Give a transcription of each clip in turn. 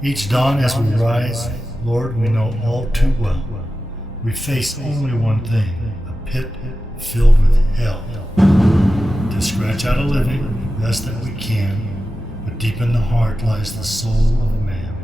Each dawn as we rise, Lord, we know all too well, we face only one thing, a pit filled with hell. To scratch out a living, best that we can, but deep in the heart lies the soul of a man.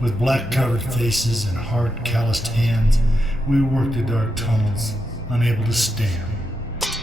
With black-covered faces and hard, calloused hands, we work the dark tunnels, unable to stand.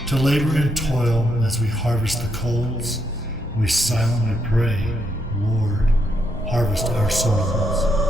To labor and toil as we harvest the coals, we silently pray, Lord, harvest our souls.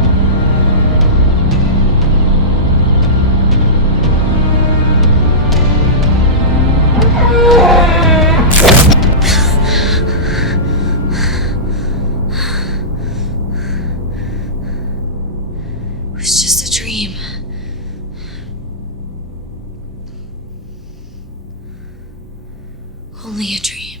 Only a dream.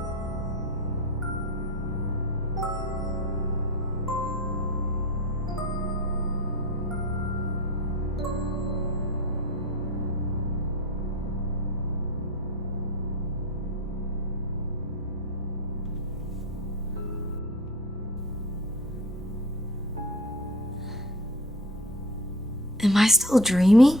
Am I still dreaming?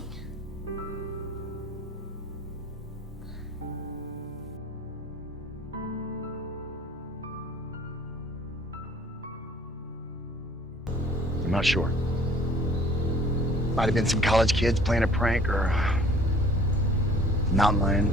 I'm not sure. Might have been some college kids playing a prank or a mountain lion.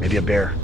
Maybe a bear.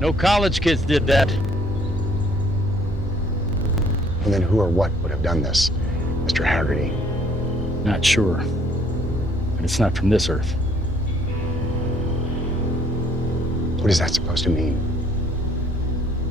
No college kids did that. And then who or what would have done this, Mr. Hagardy? Not sure. But it's not from this Earth. What is that supposed to mean?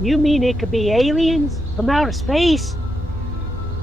You mean it could be aliens from outer space?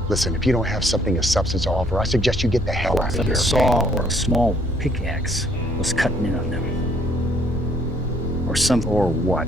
Listen, if you don't have something of substance to offer, I suggest you get the hell out of Like here. a saw or a small pickaxe was cutting in on them. Or something. Or what?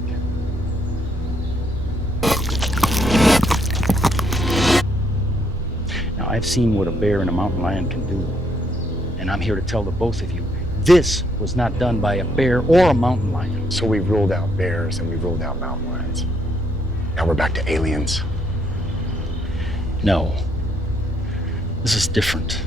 Now, I've seen what a bear and a mountain lion can do. And I'm here to tell the both of you, this was not done by a bear or a mountain lion. So we've ruled out bears and we've ruled out mountain lions. Now we're back to aliens. No. This is different.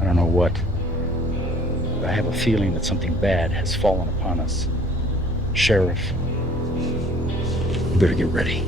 I don't know what. But I have a feeling that something bad has fallen upon us. Sheriff, you better get ready.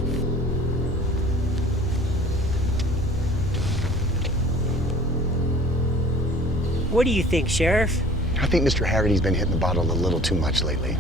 What do you think, Sheriff? I think Mr. Hagardy's been hitting the bottle a little too much lately.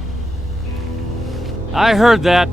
I heard that.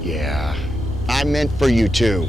Yeah, I meant for you too.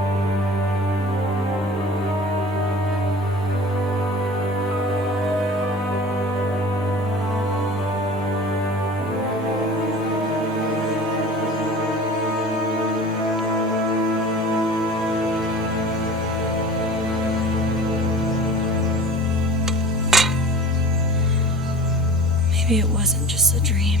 Maybe it wasn't just a dream.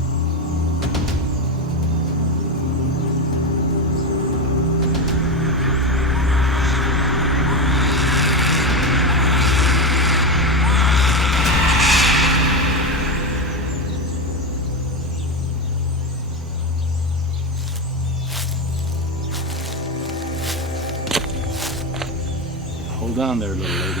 Hold on there, little lady.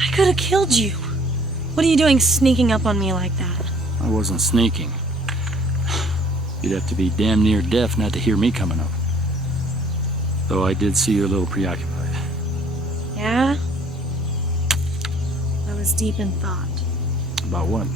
I could have killed you. What are you doing sneaking up on me like that? I wasn't sneaking. You'd have to be damn near deaf not to hear me coming up. Though I did see you a little preoccupied. Yeah? I was deep in thought. About what?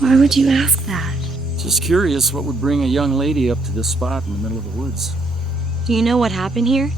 Why would you ask that? Just curious what would bring a young lady up to this spot in the middle of the woods. Do you know what happened here?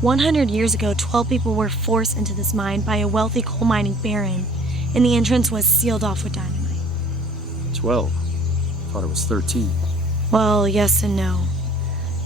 100 years ago, 12 people were forced into this mine by a wealthy coal mining baron, and the entrance was sealed off with dynamite. 12. Thought it was 13. Well, yes and no.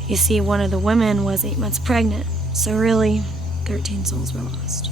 You see, one of the women was 8 months pregnant, so really, 13 souls were lost.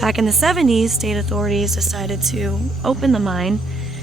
Back in the 70s, state authorities decided to open the mine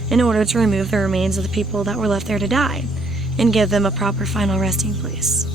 in order to remove the remains of the people that were left there to die, and give them a proper final resting place.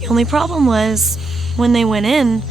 The only problem was, when they went in,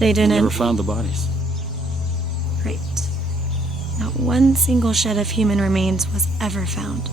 they didn't... Never found the bodies. Right. Not one single shed of human remains was ever found.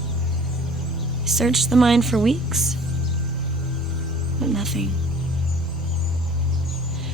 We searched the mine for weeks, but nothing.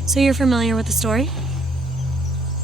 So you're familiar with the story?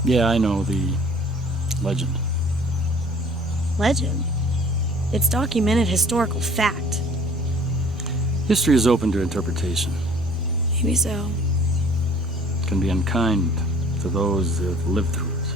Yeah, I know the legend. Legend? It's documented historical fact. History is open to interpretation. Maybe so. It can be unkind to those that have lived through it.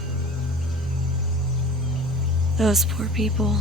Those poor people.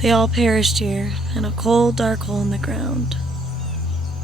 They all perished here, in a cold, dark hole in the ground.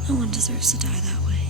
No one deserves to die that way.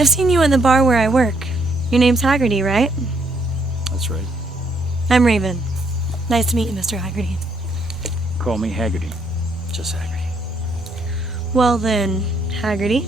I've seen you in the bar where I work. Your name's Hagardy, right? That's right. I'm Raven. Nice to meet you, Mr. Hagardy. Call me Hagardy. Just Hagardy. Well then, Hagardy,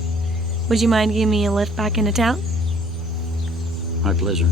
would you mind giving me a lift back into town? My pleasure.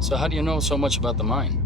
So how do you know so much about the mine?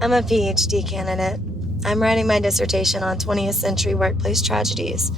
I'm a PhD candidate. I'm writing my dissertation on 20th century workplace tragedies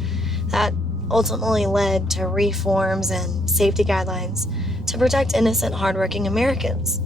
that ultimately led to reforms and safety guidelines to protect innocent, hardworking Americans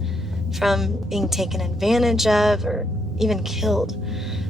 from being taken advantage of or even killed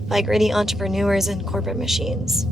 by greedy entrepreneurs and corporate machines.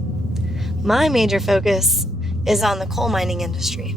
My major focus is on the coal mining industry.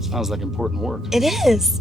Sounds like important work. It is.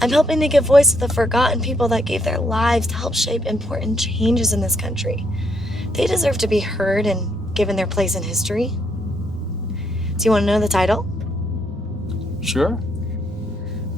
I'm helping to give voice to the forgotten people that gave their lives to help shape important changes in this country. They deserve to be heard and given their place in history. Do you want to know the title? Sure.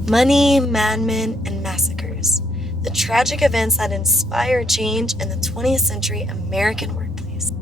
Money, Madmen, and Massacres. The tragic events that inspired change in the 20th century American workplace.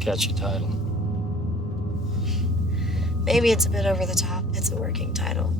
Catchy title. Maybe it's a bit over the top. It's a working title.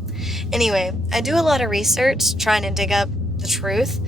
Anyway, I do a lot of research trying to dig up the truth.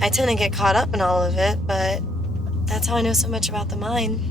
I tend to get caught up in all of it, but that's how I know so much about the mine.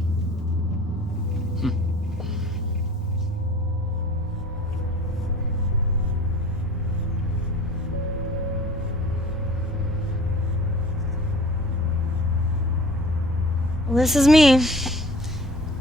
Well, this is me.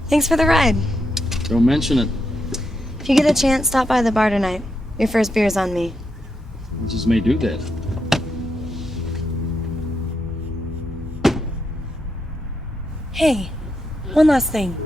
Thanks for the ride. Don't mention it. If you get a chance, stop by the bar tonight. Your first beer's on me. I just may do that. Hey, one last thing.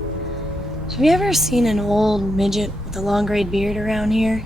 Have you ever seen an old midget with a long gray beard around here?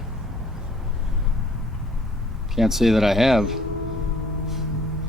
Can't say that I have.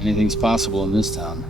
Anything's possible in this town.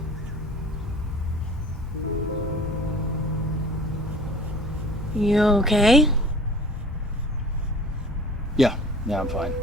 You okay? Yeah, I'm fine.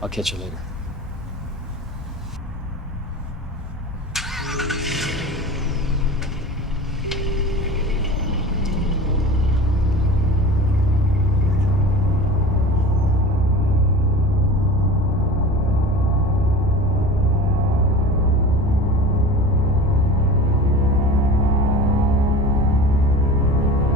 I'll catch you later.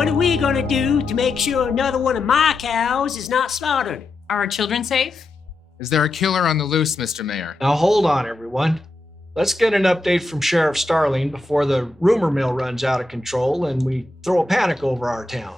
What are we gonna do to make sure another one of my cows is not slaughtered? Are our children safe? Is there a killer on the loose, Mr. Mayor? Now hold on, everyone. Let's get an update from Sheriff Starling before the rumor mill runs out of control and we throw a panic over our town.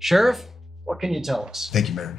Sheriff, what can you tell us? Thank you, Mayor.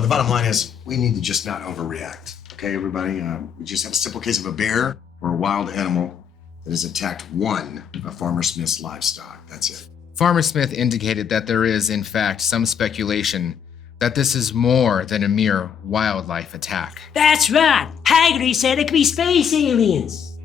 The bottom line is we need to just not overreact. Okay, everybody? We just have a simple case of a bear or a wild animal that has attacked one of Farmer Smith's livestock. That's it. Farmer Smith indicated that there is, in fact, some speculation that this is more than a mere wildlife attack. That's right. Hagardy said it could be space aliens.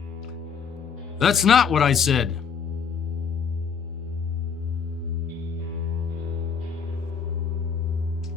That's not what I said.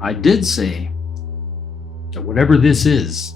I did say that whatever this is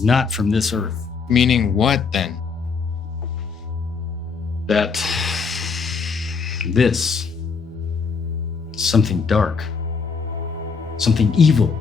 not from this earth. Meaning what, then? That this is something dark, something evil.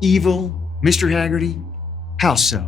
Evil, Mr. Hagardy? How so?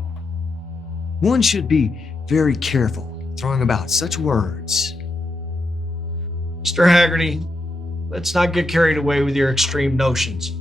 One should be very careful throwing about such words. Mr. Hagardy, let's not get carried away with your extreme notions.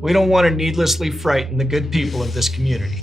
We don't want to needlessly frighten the good people of this community.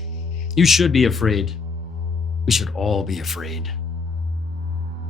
You should be afraid. We should all be afraid.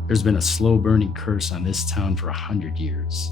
There's been a slow-burning curse on this town for 100 years.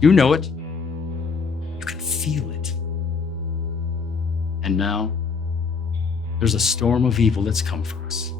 You know it. You can feel it. And now, there's a storm of evil that's come for us.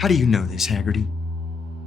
How do you know this, Hagardy?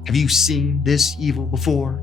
Have you seen this evil before?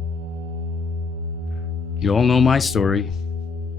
You all know my story.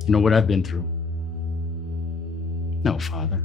You know what I've been through. No, Father.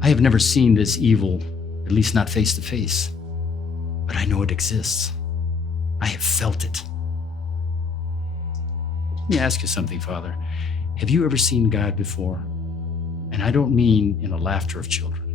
I have never seen this evil, at least not face to face. But I know it exists. I have felt it. Let me ask you something, Father. Have you ever seen God before? And I don't mean in the laughter of children.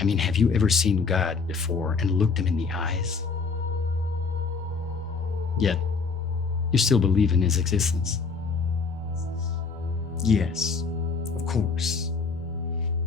I mean, have you ever seen God before and looked him in the eyes? Yet, you still believe in his existence. Yes, of course.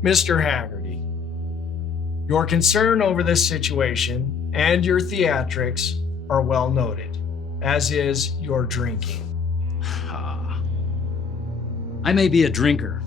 Mr. Hagardy, your concern over this situation and your theatrics are well noted, as is your drinking. I may be a drinker,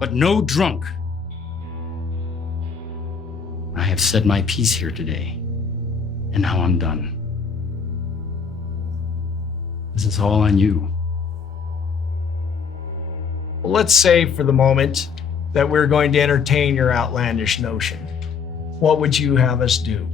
but no drunk. I have said my piece here today, and now I'm done. This is all on you. Well, let's say for the moment that we're going to entertain your outlandish notion. What would you have us do?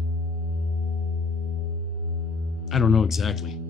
I don't know exactly.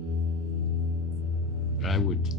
But I would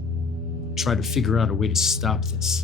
try to figure out a way to stop this,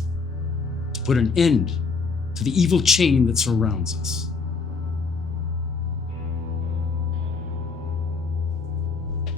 to put an end to the evil chain that surrounds us.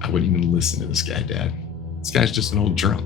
I wouldn't even listen to this guy, Dad. This guy's just an old drunk.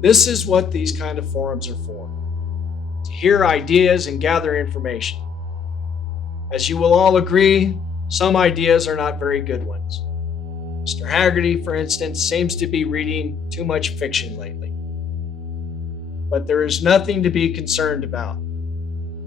This is what these kind of forums are for, to hear ideas and gather information. As you will all agree, some ideas are not very good ones. Mr. Hagardy, for instance, seems to be reading too much fiction lately. But there is nothing to be concerned about.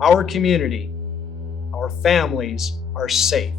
Our community, our families are safe.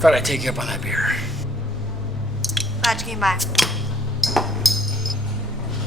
Thought I'd take you up on that beer. Glad you came by.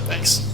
Thanks.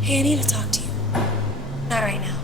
Hey, I need to talk to you. Not right now.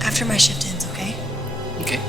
After my shift ends, okay? Okay.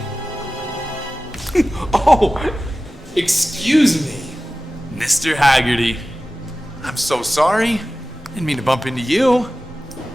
Oh, excuse me, Mr. Hagardy. I'm so sorry. Didn't mean to bump into you.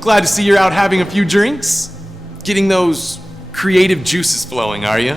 Glad to see you're out having a few drinks. Getting those creative juices flowing, are you?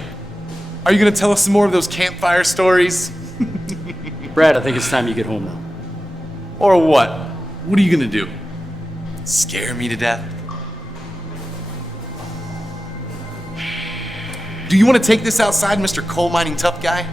Are you gonna tell us some more of those campfire stories? Brad, I think it's time you get home now. Or what? What are you gonna do? Scare me to death? Do you want to take this outside, Mr. Coal Mining Tough Guy?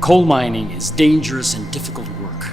Coal mining is dangerous and difficult work.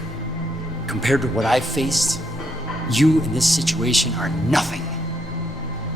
Compared to what I've faced, you in this situation are nothing.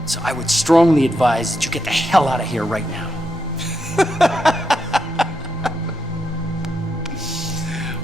So I would strongly advise that you get the hell out of here right now.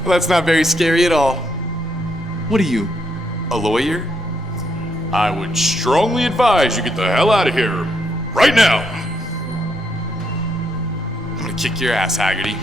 Well, that's not very scary at all. What are you, a lawyer? I would strongly advise you get the hell out of here right now. I'm gonna kick your ass, Hagardy.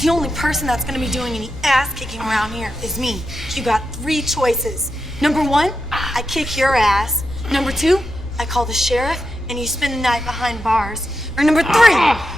The only person that's gonna be doing any ass kicking around here is me. You got 3 choices. Number 1, I kick your ass. Number 2, I call the sheriff and you spend the night behind bars. Or number 3,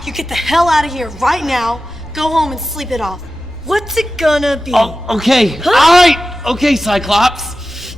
you get the hell out of here right now, go home and sleep it off. What's it gonna be? Oh, okay. Huh? All right. Okay, Cyclops.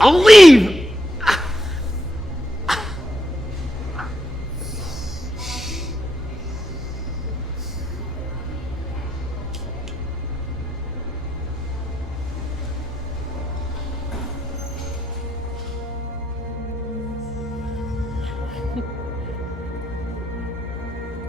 I'll leave.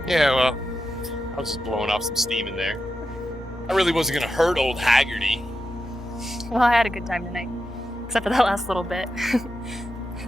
Yeah, well, I was just blowing off some steam in there. I really wasn't gonna hurt old Hagardy. Well, I had a good time tonight. Except for that last little bit.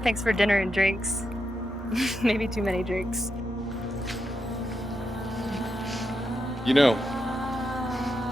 Thanks for dinner and drinks. Maybe too many drinks. You know,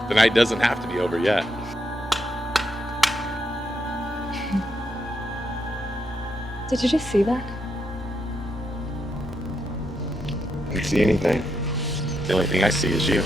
the night doesn't have to be over yet. Did you just see that? I don't see anything. The only thing I see is you.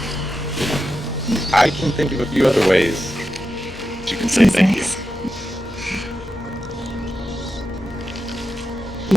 I can think of a few other ways that you can say thank you.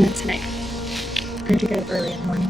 Not tonight. I have to get up early in the morning.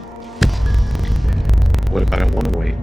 What if I don't want to wait?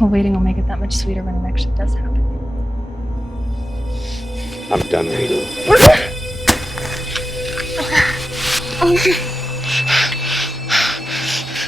Well, waiting will make it that much sweeter when it actually does happen. I'm done waiting.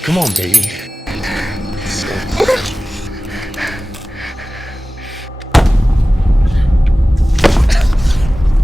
Come on, baby.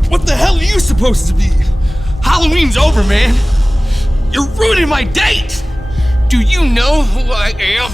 What the hell are you supposed to be? Halloween's over, man. You're ruining my date. Do you know who I am?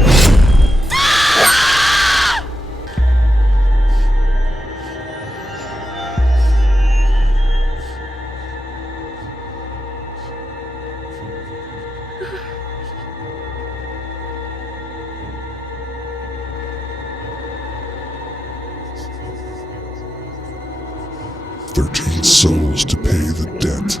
13 souls to pay the debt.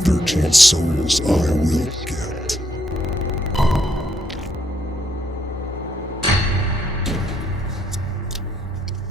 13 souls I will get.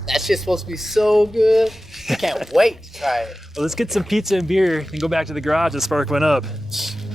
That shit's supposed to be so good. I can't wait to try it. Well, let's get some pizza and beer and go back to the garage and spark one up.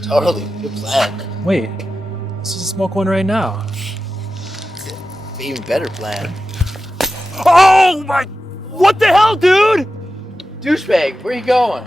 Totally. Good plan. Wait, let's just smoke one right now. Even better plan. Oh my! What the hell, dude? Douchebag, where you going?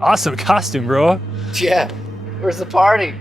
Awesome costume, bro. Yeah, where's the party?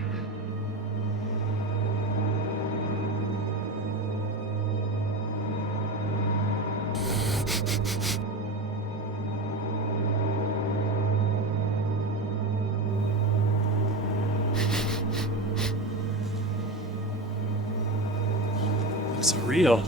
Looks real.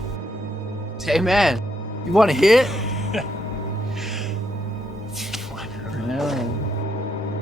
Hey man, you want a hit?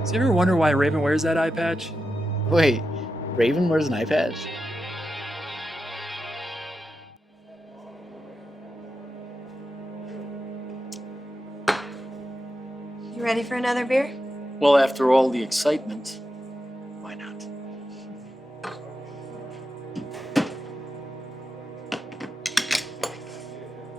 Does you ever wonder why Raven wears that eye patch? Wait, Raven wears an eye patch? You ready for another beer? Well, after all the excitement, why not?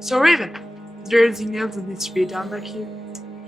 So Raven, there anything else that needs to be done back here?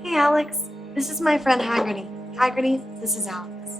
Hey, Alex. This is my friend Hagardy. Hagardy, this is Alex.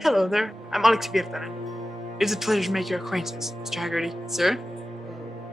Hello there. I'm Alex Birtanen. It's a pleasure to make your acquaintance, Mr. Hagardy. Sir?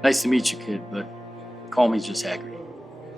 Nice to meet you, kid, but call me just Hagardy.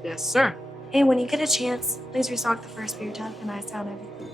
Yes, sir. Hey, when you get a chance, please restock the first beer tub and ice down everything.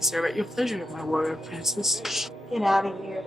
Sir, at your pleasure, my warrior princess. Get out of here.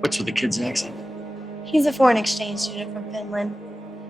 What's with the kid's accent? He's a foreign exchange student from Finland.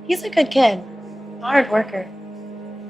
He's a good kid, a hard worker,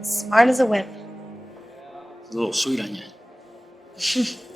smart as a whip. It's a little sweet on you.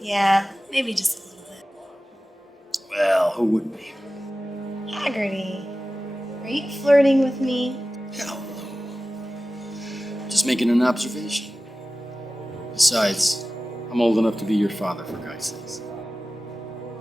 Yeah, maybe just a little bit. Well, who wouldn't be? Hagardy, are you flirting with me? Hell no. Just making an observation. Besides, I'm old enough to be your father, for God's sakes.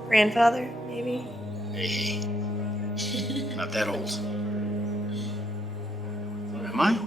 Grandfather, maybe? Hey, not that old. Or am I?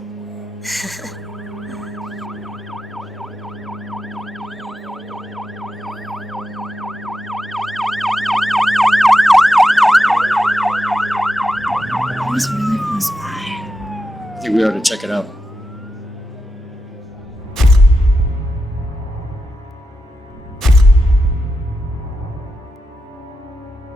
It was really close by. I think we ought to check it out.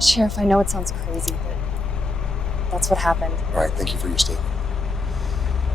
Sheriff, I know it sounds crazy, but that's what happened. All right, thank you for your statement.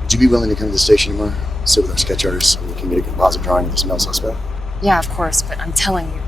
Would you be willing to come to the station tomorrow, sit with our sketch artists, so we can get a composite drawing of the smell suspect? Yeah, of course, but I'm telling you,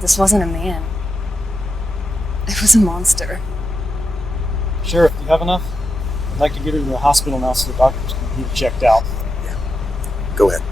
this wasn't a man. It was a monster. Sheriff, do you have enough? I'd like to get her to the hospital now so the doctors can get her checked out. Go ahead.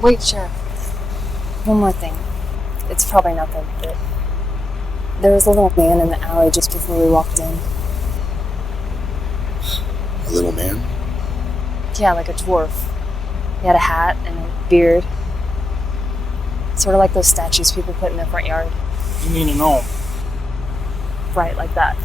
Wait, Sheriff. One more thing. It's probably nothing, but there was a little man in the alley just before we walked in. A little man? Yeah, like a dwarf. He had a hat and a beard. Sort of like those statues people put in their front yard. You mean a gnome? Right, like that.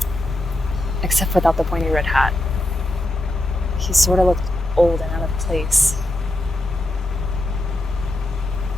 Except without the pointy red hat. He sort of looked old and out of place.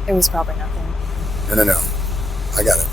It was probably nothing. No. I got it.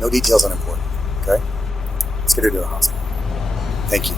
No details unimportant, okay? Let's get her to the hospital. Thank you.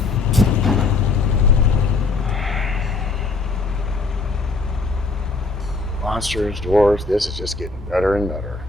Monsters, dwarves, this is just getting better and better.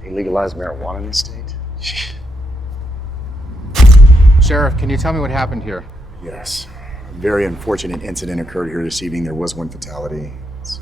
They legalized marijuana in this state? Sheriff, can you tell me what happened here? Yes. A very unfortunate incident occurred here this evening. There was one fatality. It's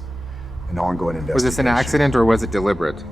an ongoing investigation. Was this an accident or was it deliberate?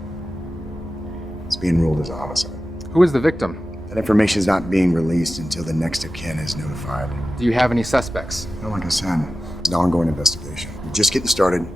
It's being ruled as a homicide. Who is the victim? That information is not being released until the next of kin is notified. Do you have any suspects? No, like I said, it's an ongoing investigation. We're just getting started.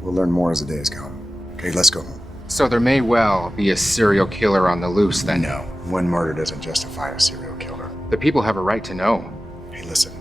We'll learn more as the days come. Okay, let's go home. So there may well be a serial killer on the loose then? No, one murder doesn't justify a serial killer. The people have a right to know. Hey, listen.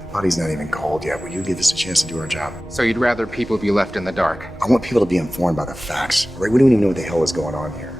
The body's not even cold yet. Will you give us a chance to do our job? So you'd rather people be left in the dark? I want people to be informed by the facts. All right, we don't even know what the hell is going on here.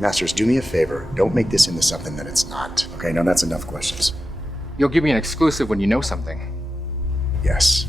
Masters, do me a favor. Don't make this into something that it's not. Okay, now that's enough questions. You'll give me an exclusive when you know something. Yes.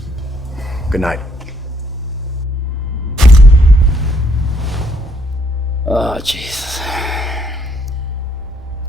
Good night. Oh, Jesus.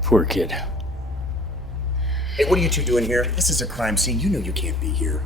Poor kid. Hey, what are you two doing here? This is a crime scene. You know you can't be here.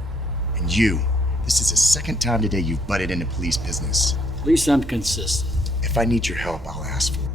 And you, this is the second time today you've butted into police business. At least I'm consistent. If I need your help, I'll ask for it.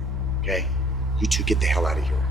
Okay? You two get the hell out of here.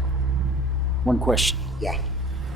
One question. Yeah.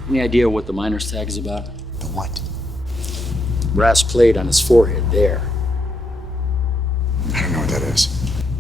Any idea what the miner's tag is about? The what? Brass plate on his forehead there. I don't know what that is.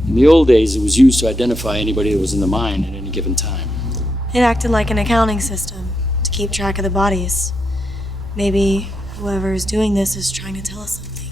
In the old days, it was used to identify anybody that was in the mine at any given time. It acted like an accounting system to keep track of the bodies. Maybe whoever's doing this is trying to tell us something.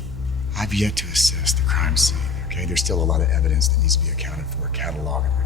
I've yet to assess the crime scene, okay? There's still a lot of evidence that needs to be accounted for, cataloged, and reviewed.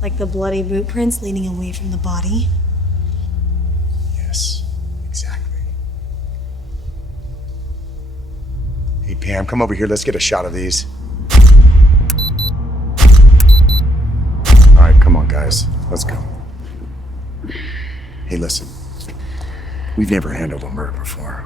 Like the bloody boot prints leading away from the body? Yes, exactly. Hey, Pam, come over here. Let's get a shot of these. All right, come on, guys. Let's go. Hey, listen. We've never handled a murder before.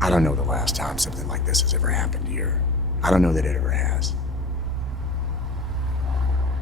I don't know the last time something like this has ever happened here. I don't know that it ever has.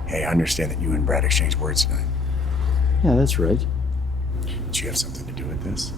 Hey, I understand that you and Brad exchanged words tonight. Yeah, that's right. Did you have something to do with this?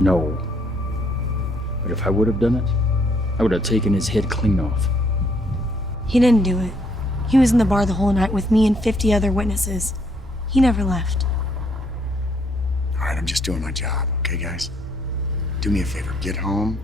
No. But if I would have done it, I would have taken his head clean off. He didn't do it. He was in the bar the whole night with me and 50 other witnesses. He never left. All right, I'm just doing my job, okay, guys? Do me a favor, get home.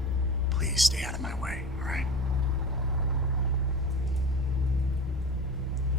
Please stay out of my way, all right?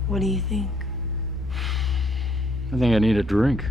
What do you think? I think I need a drink.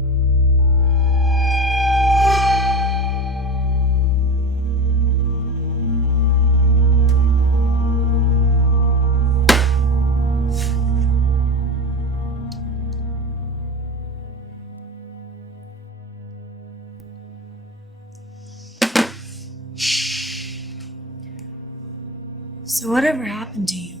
So whatever happened to you?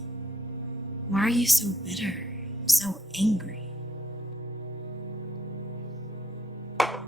Why are you so bitter, so angry? I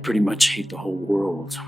pretty much hate the whole world.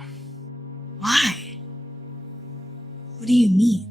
Why? What do you mean?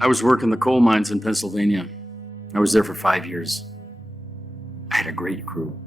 I was working the coal mines in Pennsylvania. I was there for 5 years. I had a great crew.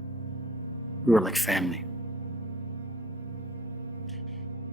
We were like family.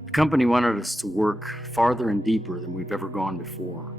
The company wanted us to work farther and deeper than we've ever gone before,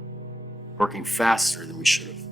working faster than we should have.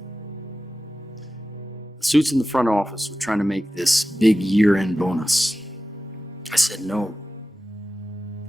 The suits in the front office were trying to make this big year-end bonus. I said no.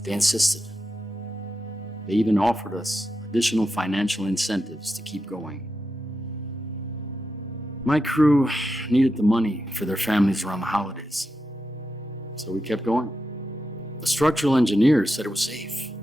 They insisted. They even offered us additional financial incentives to keep going. My crew needed the money for their families around the holidays, so we kept going. The structural engineers said it was safe.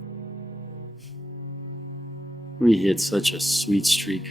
We hit such a sweet streak.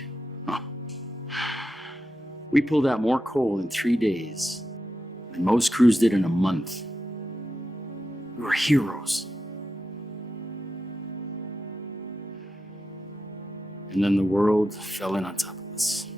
Huh. We pulled out more coal in 3 days than most crews did in a month. We were heroes. And then the world fell in on top of us.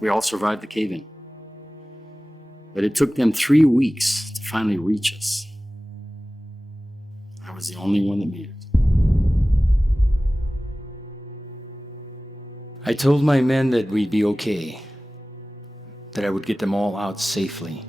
We all survived the cave-in. But it took them 3 weeks to finally reach us. I was the only one that made it. I told my men that we'd be okay, that I would get them all out safely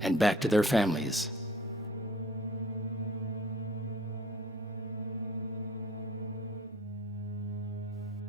and back to their families.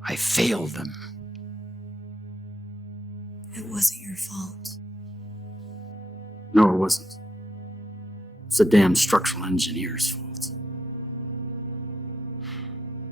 I failed them. It wasn't your fault. No, it wasn't. It's the damn structural engineer's fault.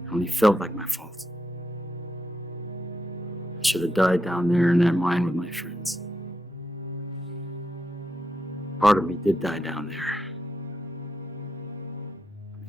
It only felt like my fault. I should have died down there in that mine with my friends. Part of me did die down there.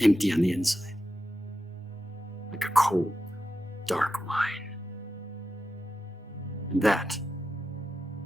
Empty on the inside. Like a cold, dark mine. And that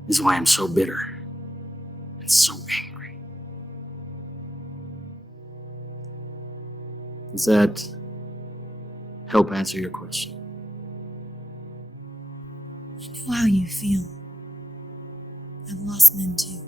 is why I'm so bitter and so angry. Does that help answer your question? I know how you feel. I've lost men too.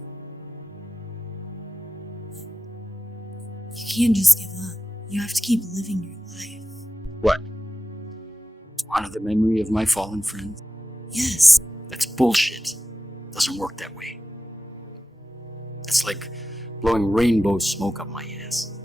You can't just give up. You have to keep living your life. What? Honor the memory of my fallen friends? Yes. That's bullshit. Doesn't work that way. It's like blowing rainbow smoke up my ass.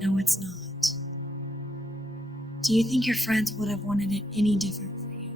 No, it's not. Do you think your friends would have wanted it any different for you?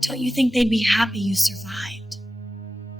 Don't you think they'd be happy you survived?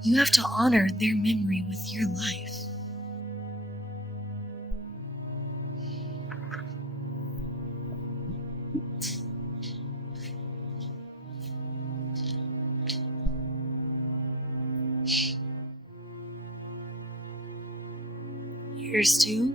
You have to honor their memory with your life. Yours too?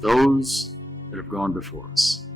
To those that have gone before us.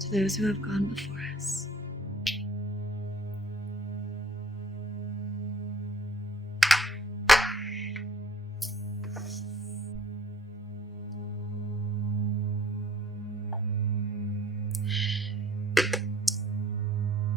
To those who have gone before us.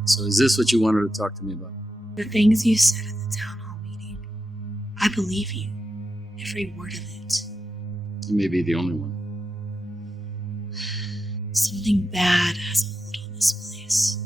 So is this what you wanted to talk to me about? The things you said at the town hall meeting, I believe you. Every word of it. You may be the only one. Something bad has a hold on this place.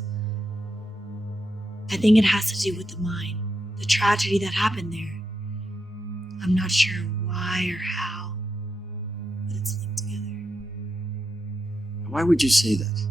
I think it has to do with the mine, the tragedy that happened there. I'm not sure why or how, but it's linked together. Why would you say that?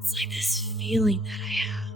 It's like this feeling that I have.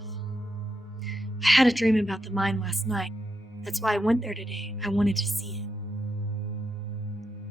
I had a dream about the mine last night. That's why I went there today. I wanted to see it.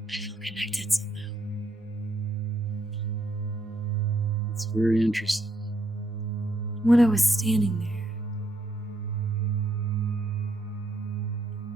I feel connected somehow. It's very interesting. When I was standing there,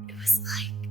it was like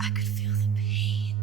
I could feel the pain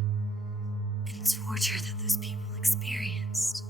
and torture that those people experienced.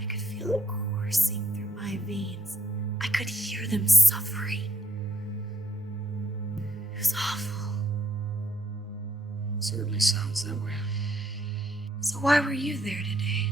I could feel it coursing through my veins. I could hear them suffering. It was awful. Certainly sounds that way. So why were you there today?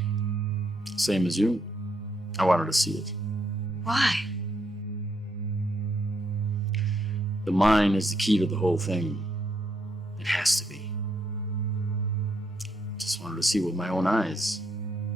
Same as you. I wanted to see it. Why? The mine is the key to the whole thing. It has to be. Just wanted to see with my own eyes.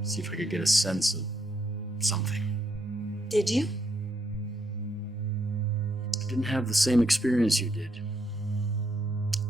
See if I could get a sense of something. Did you? I didn't have the same experience you did.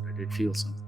I did feel something.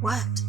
What?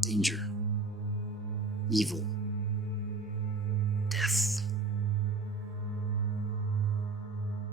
Danger. Evil. Death.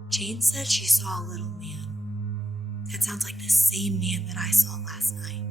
Jane said she saw a little man. That sounds like the same man that I saw last night.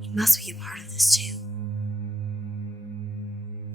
He must be a part of this too.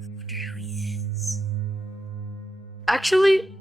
I wonder who he is. Actually,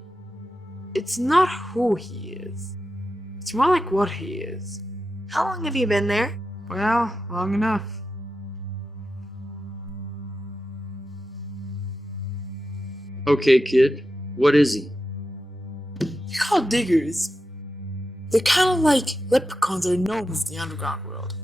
it's not who he is. It's more like what he is. How long have you been there? Well, long enough. Okay, kid. What is he? They're called diggers. They're kind of like leprechauns or gnomes in the underground world.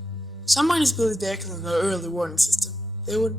Some miners believe they act like an early warning system. They would,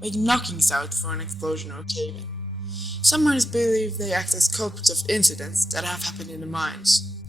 make knocking sounds for an explosion or cave-in. Some miners believe they act as culprits of incidents that have happened in the mines.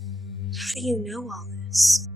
How do you know all this?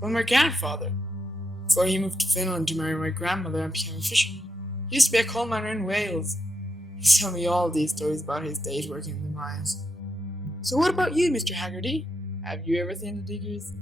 Well, my grandfather. Before he moved to Finland to marry my grandmother and became a fisherman, he used to be a coal miner in Wales. He told me all these stories about his days working in the mines. So what about you, Mr. Hagardy? Have you ever seen the diggers?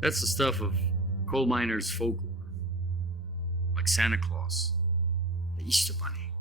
That's the stuff of coal miners' folklore. Like Santa Claus, the Easter Bunny.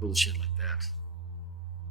Bullshit like that.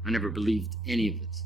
I never believed any of it.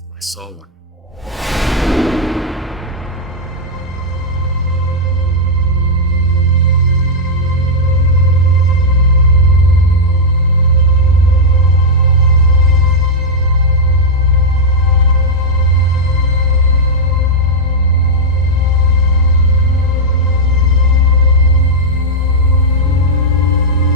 Until I saw one.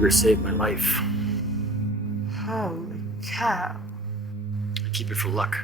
digger saved my life. Holy cow. I keep it for luck.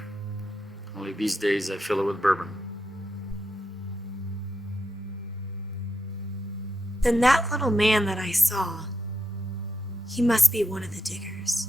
Only these days I fill it with bourbon. Then that little man that I saw, he must be one of the diggers.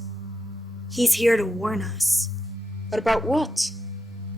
He's here to warn us. But about what?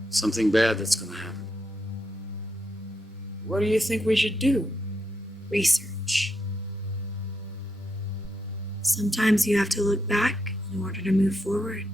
Something bad that's gonna happen. What do you think we should do? Research. Sometimes you have to look back in order to move forward.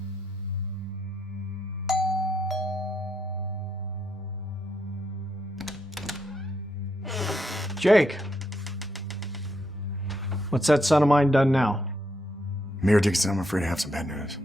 Jake. What's that son of mine done now? Mayor Dixon, I'm afraid I have some bad news.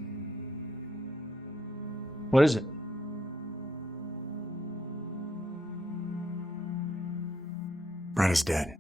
What is it? Brad is dead.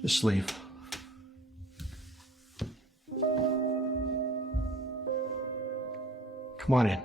Just leave. Come on in.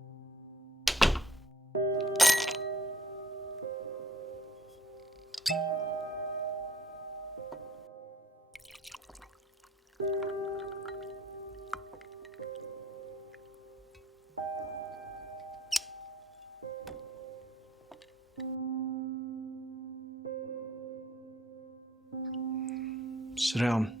Sit down.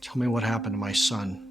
Tell me what happened to my son.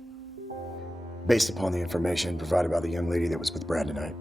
Based upon the information provided by the young lady that was with Brad tonight,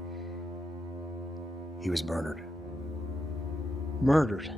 he was murdered. Murdered?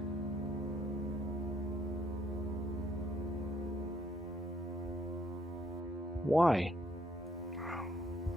Why?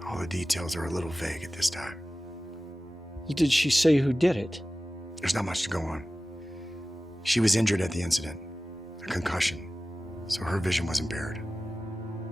All the details are a little vague at this time. Did she say who did it? There's not much to go on. She was injured at the incident, a concussion, so her vision was impaired.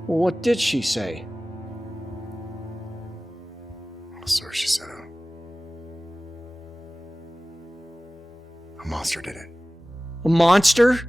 Well, what did she say? Well, sir, she said a monster did it. A monster?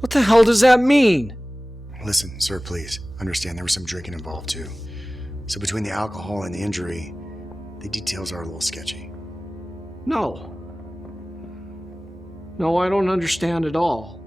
What the hell does that mean? Listen, sir, please. Understand there was some drinking involved too. So between the alcohol and the injury, the details are a little sketchy. No. No, I don't understand at all.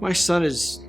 My son is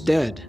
dead.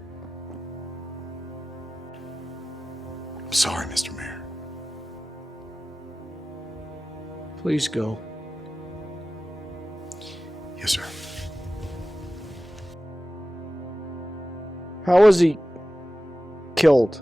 I'm sorry, Mr. Mayor. Please go. Yes, sir. How was he killed?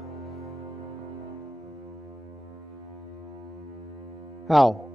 How?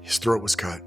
His throat was cut.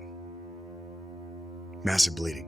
Massive bleeding.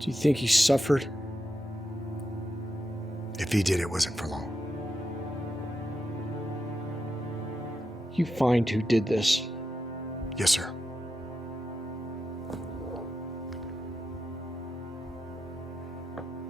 Do you think he suffered? If he did, it wasn't for long. You find who did this. Yes, sir.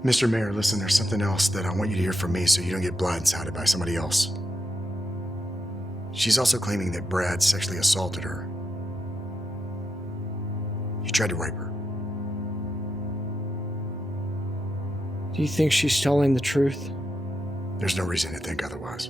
Mr. Mayor, listen, there's something else that I want you to hear from me so you don't get blindsided by somebody else. She's also claiming that Brad sexually assaulted her. He tried to rape her. Do you think she's telling the truth? There's no reason to think otherwise.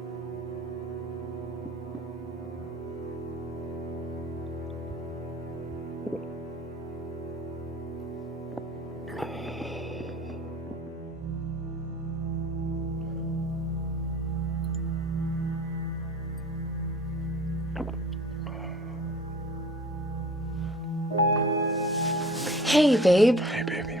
Hey, babe. Hey, baby.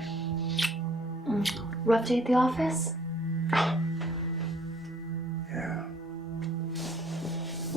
Rough day at the office? Yeah.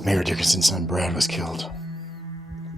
Mayor Dickinson's son, Brad, was killed.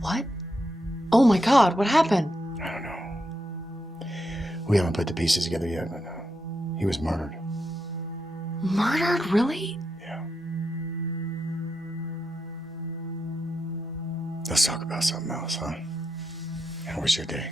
What? Oh my god, what happened? I don't know. We haven't put the pieces together yet, but he was murdered. Murdered? Really? Yeah. Let's talk about something else, huh? How was your day?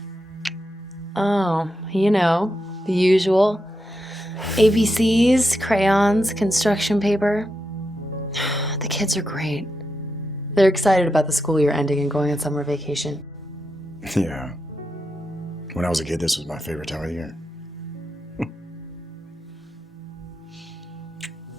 Oh, you know, the usual. ABCs, crayons, construction paper. The kids are great. They're excited about the school year ending and going on summer vacation. Yeah. When I was a kid, this was my favorite time of the year.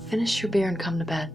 Finish your beer and come to bed.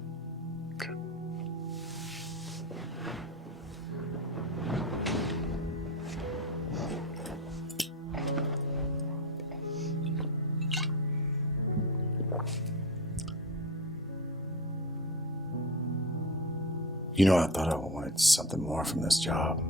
You know, I thought I wanted something more from this job.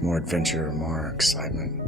More adventure, more excitement.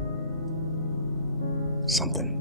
Something.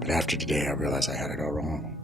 But after today, I realized I had it all wrong.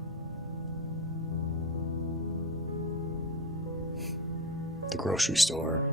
The grocery store,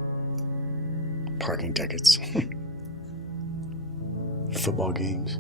parking tickets, football games,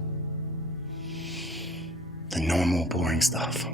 the normal, boring stuff.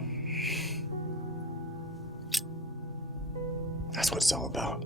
That's what it's all about.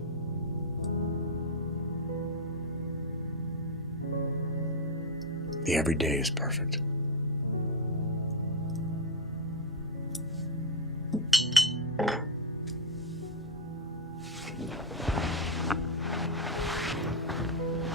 The everyday is perfect.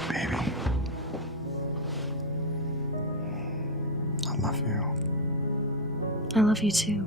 Baby, I love you. I love you too.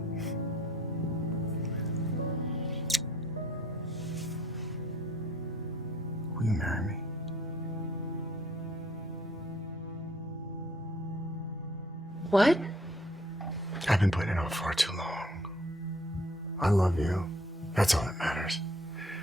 Will you marry me? What? I've been putting it off for too long. I love you. That's all that matters.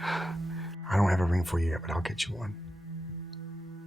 I don't have a ring for you yet, but I'll get you one.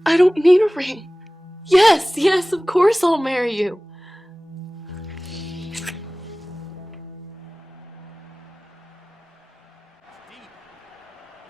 I don't need a ring. Yes, of course I'll marry you.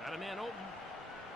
Got a man open.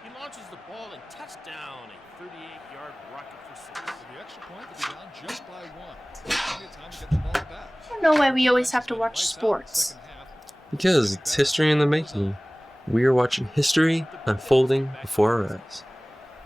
He launches the ball and touchdown. A 38-yard rocket for 6. The extra point will be down just by 1. Plenty of time to get the ball back. I don't know why we always have to watch sports. Because it's history in the making. We are watching history unfolding before our eyes.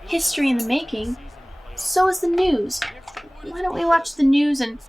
History in the making? So is the news. Why don't we watch the news and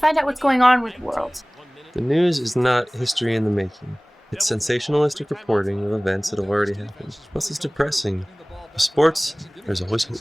find out what's going on with the world? The news is not history in the making. It's sensationalistic reporting of events that have already happened. Plus, it's depressing. With sports, there's always hope.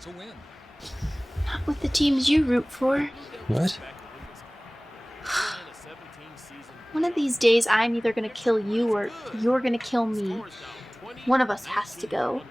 Not with the teams you root for. What? One of these days, I'm either gonna kill you or you're gonna kill me. One of us has to go.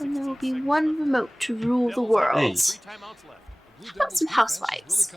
And there will be one remote to rule the world. Hey. How about some housewives?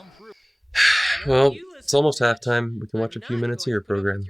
Well, it's almost halftime. We can watch a few minutes of your program.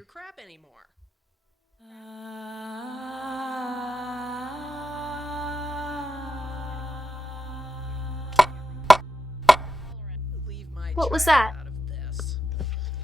What was that?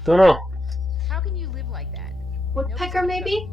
Don't know. How can you live like that? Woodpecker, maybe?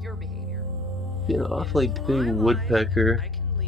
Be an awfully big woodpecker.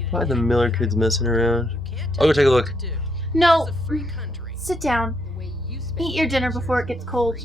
Why are the Miller kids messing around? I'll go take a look. No. Sit down. Eat your dinner before it gets cold.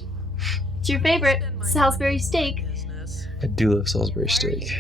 It's your favorite, Salisbury steak. I do love Salisbury steak.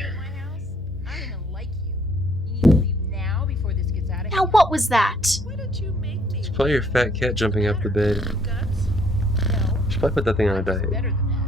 Now what was that? It's probably your fat cat jumping up the bed. You should probably put that thing on a diet.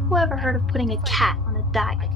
Whoever heard of putting a cat on a diet?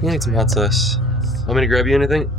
You need some hot sauce. Want me to grab you anything?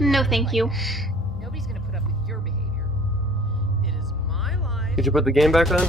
No, thank you. Nobody's gonna put up with your behavior. It is my life. Did you put the game back on?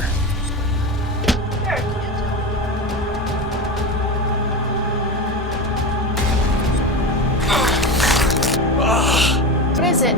What is it?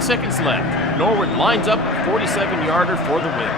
Seconds left. Norwood lines up a 47-yarder for the win.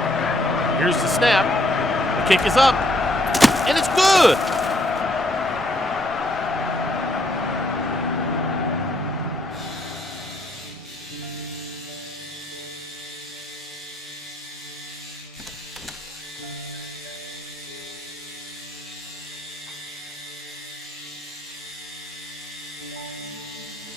Here's the snap. The kick is up. And it's good!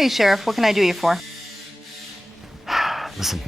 Hey, Sheriff, what can I do you for? Listen,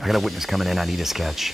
I got a witness coming in. I need a sketch.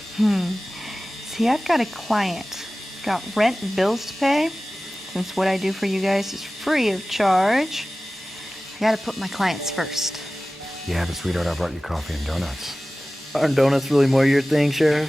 See, I've got a client. Got rent and bills to pay. Since what I do for you guys is free of charge, I gotta put my clients first. Yeah, but sweetheart, I brought you coffee and donuts. Aren't donuts really more your thing, Sheriff?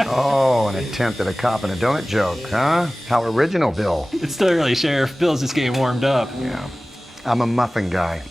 Oh, an attempt at a cop and a donut joke, huh? How original, Bill. It's still early, Sheriff. Bill's just getting warmed up. Yeah. I'm a muffin guy.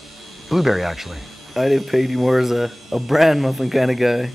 Blueberry, actually. I'd have paid you more as a bran muffin kind of guy.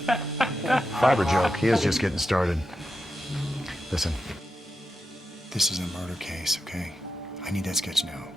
Fiber joke. He is just getting started. Listen. This is a murder case, okay? I need that sketch now.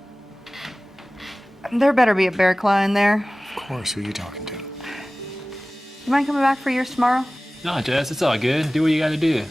There better be a bear claw in there. Of course. Who are you talking to? You mind coming back for yours tomorrow? No, Jess, it's all good. Do what you gotta do.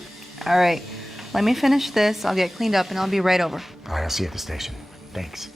All right. Let me finish this. I'll get cleaned up and I'll be right over. All right, I'll see you at the station. Thanks.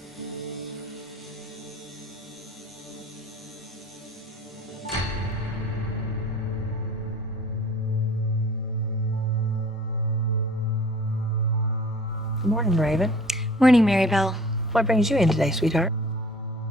Good morning, Raven. Morning, Marybelle. What brings you in today, sweetheart?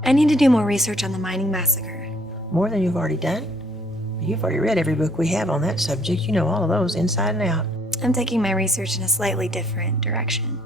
I need to do more research on the mining massacre. More than you've already done? You've already read every book we have on that subject. You know all of those inside and out. I'm taking my research in a slightly different direction.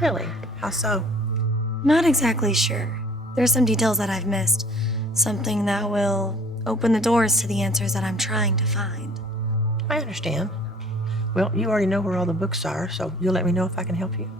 Really? How so? Not exactly sure. There's some details that I've missed. Something that will open the doors to the answers that I'm trying to find. I understand. Well, you already know where all the books are, so you'll let me know if I can help you.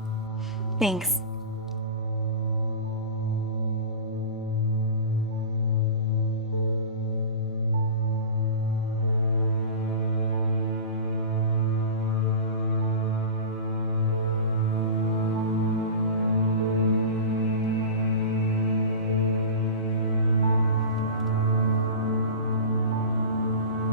Thanks.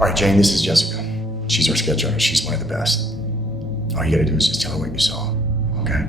All right, Jane, this is Jessica. She's our sketch artist. She's one of the best. All you gotta do is just tell her what you saw, okay?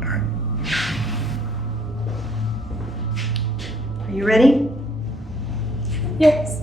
All right. Are you ready? Yes.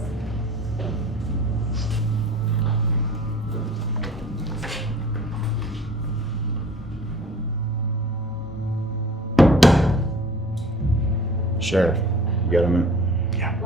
Sheriff, you got a minute? Yeah.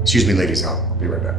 Excuse me, ladies. I'll be right back.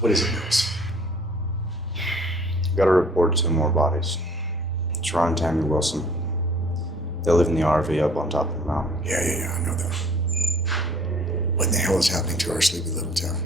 What is it, Mills? Got a report 2 more bodies. It's Ron and Tammy Wilson. They live in the RV up on top of the mountain. Yeah, I know that. What in the hell is happening to our sleepy little town?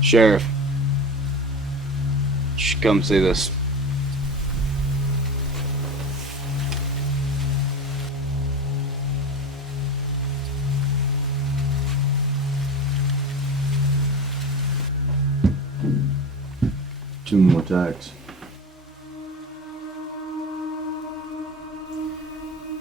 Sheriff, you should come see this. Two more attacks.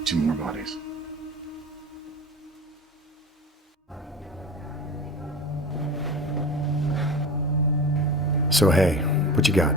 2 more bodies. So, hey, what you got?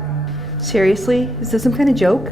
Seriously? Is this some kind of joke?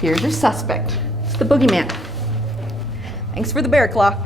Here's your suspect. It's the boogeyman. Thanks for the bear claw.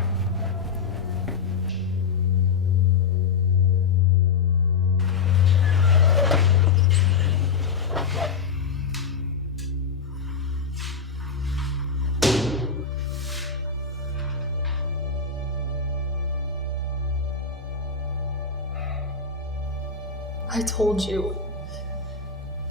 I told you.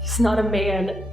He's not a man.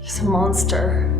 He's a monster.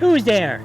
Who's there?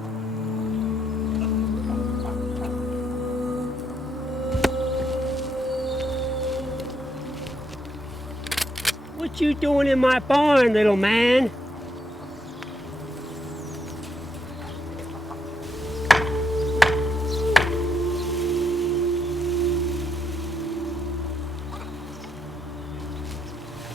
What you doing in my barn, little man?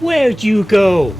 Where'd you go?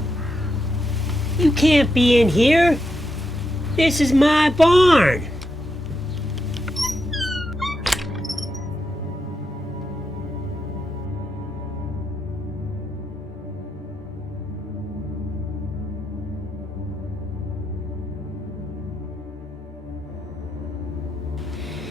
You can't be in here. This is my barn.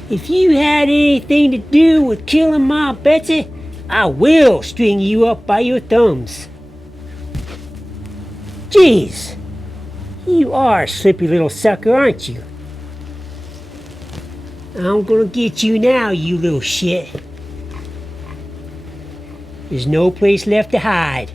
If you had anything to do with killing my Betsy, I will string you up by your thumbs. Jeez, you are a slippy little sucker, aren't you? I'm gonna get you now, you little shit. There's no place left to hide.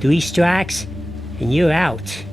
3 strikes, and you're out.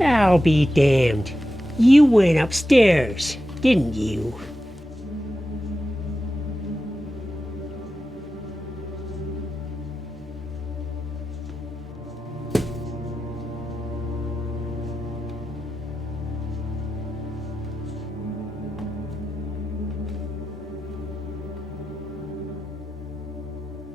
I'll be damned. You went upstairs, didn't you?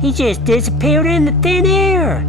He just disappeared in the thin air.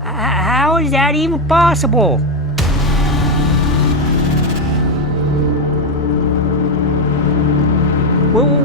How is that even possible?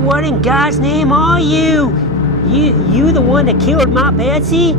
What in God's name are you? You the one that killed my Betsy?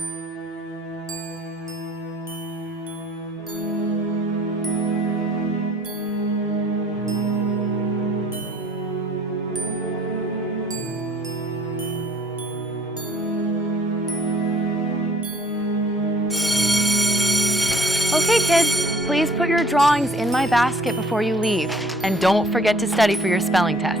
Okay, kids, please put your drawings in my basket before you leave. And don't forget to study for your spelling test.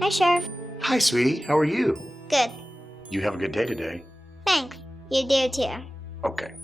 Hi, Sheriff. Hi, sweetie. How are you? Good. You have a good day today. Thanks. You do too. Okay.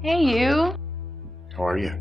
Hey, you. How are you?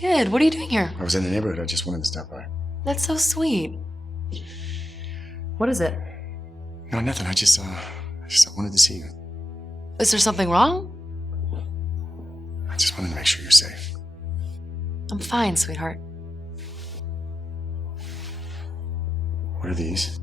Good. What are you doing here? I was in the neighborhood. I just wanted to stop by. That's so sweet. What is it? No, nothing. I just wanted to see you. Is there something wrong? I just wanted to make sure you're safe. I'm fine, sweetheart. What are these?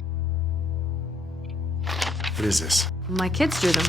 What is this? My kids drew them.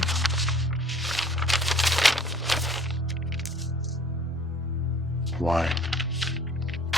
Why?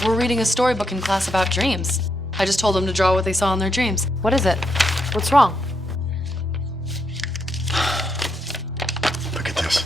We're reading a storybook in class about dreams. I just told them to draw what they saw in their dreams. What is it? What's wrong? Look at this.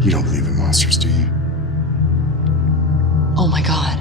You don't believe in monsters, do you? Oh my god.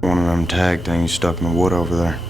One of them tag things stuck in the wood over there.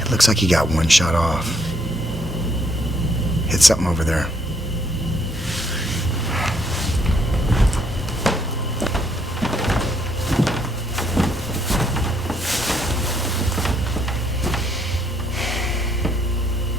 It looks like you got one shot off. Hit something over there.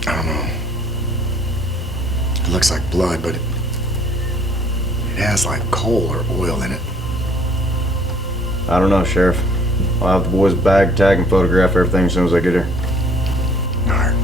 I don't know. It looks like blood, but it has like coal or oil in it. I don't know, Sheriff. I'll have the boys bag, tag, and photograph everything as soon as I get here. All right.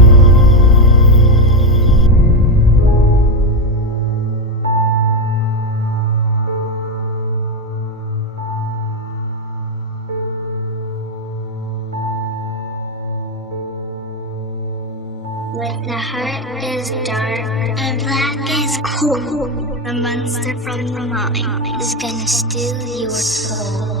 When the heart is dark and black is cold, the monster from the mind is gonna steal your soul.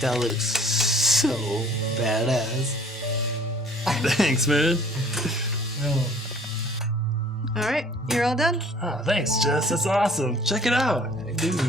That looks so badass. Thanks, man. All right, you're all done? Oh, thanks, Jess. That's awesome. Check it out. Dude,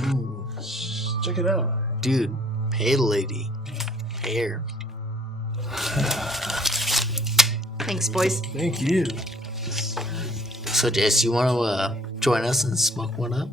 check it out. Dude, pay the lady. Pay her. Thanks, boys. Thank you. So, Jess, you want to join us and smoke one up?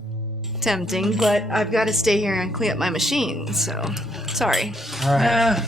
Tempting, but I've got to stay here and clean up my machine, so sorry. All right.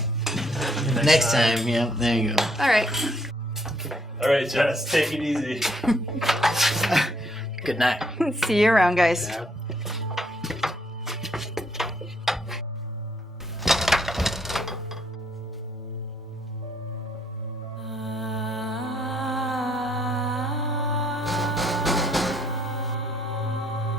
Next time, yeah, there you go. All right. All right, Jess, take it easy. Good night. See you around, guys. Yeah.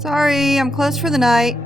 Sorry, I'm closed for the night.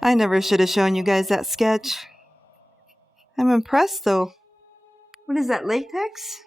I never should have shown you guys that sketch. I'm impressed, though. What is that, latex?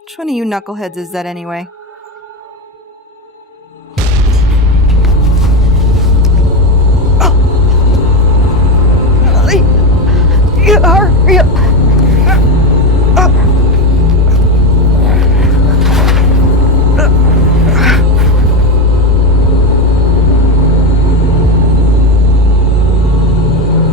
Which one of you knuckleheads is that, anyway? Oh! You are real.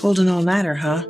Holding all nighter, huh?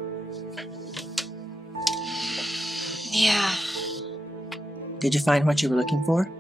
Yeah. Did you find what you were looking for?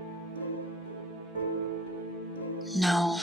No,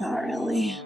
not really.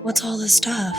What's all this stuff?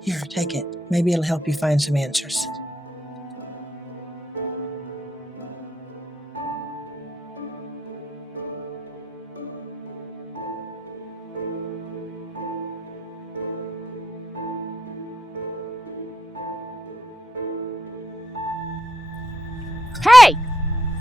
Here, take it. Maybe it'll help you find some answers. Hey!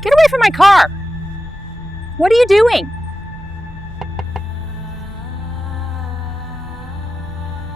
Get away from my car! What are you doing?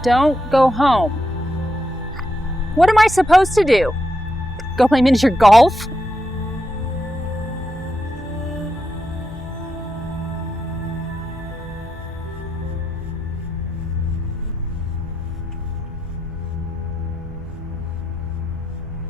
Don't go home. What am I supposed to do? Go play miniature golf?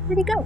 Where'd he go?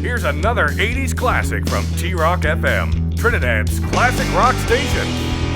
Here's another 80s classic from T-Rock FM, Trinidad's classic rock station.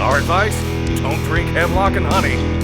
Our advice, don't drink hemlock and honey.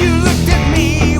You looked at me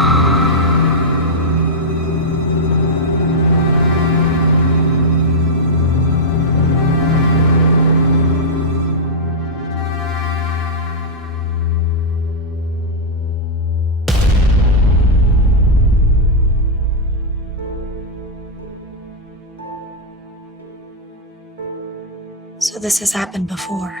this has happened before.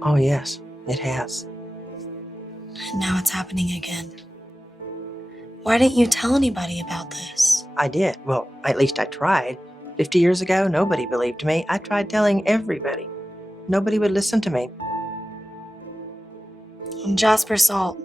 Oh, yes, it has. And now it's happening again. Why didn't you tell anybody about this? I did. Well, at least I tried. 50 years ago, nobody believed me. I tried telling everybody. Nobody would listen to me. And Jasper Salt,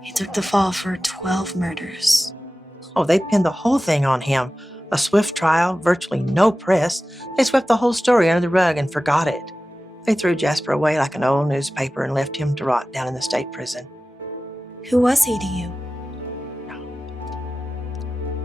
he took the fall for 12 murders. Oh, they pinned the whole thing on him. A swift trial, virtually no press. They swept the whole story under the rug and forgot it. They threw Jasper away like an old newspaper and left him to rot down in the state prison. Who was he to you?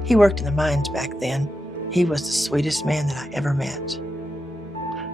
He worked in the mines back then. He was the sweetest man that I ever met.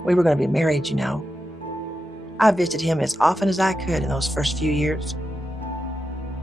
We were going to be married, you know. I visited him as often as I could in those first few years.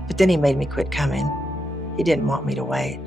But then he made me quit coming. He didn't want me to wait.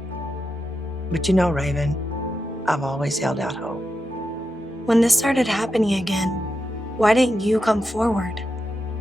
But you know, Raven, I've always held out hope. When this started happening again, why didn't you come forward?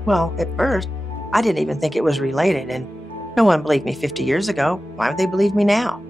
Well, at first, I didn't even think it was related, and no one believed me 50 years ago. Why would they believe me now?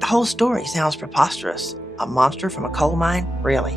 The whole story sounds preposterous. A monster from a coal mine? Really?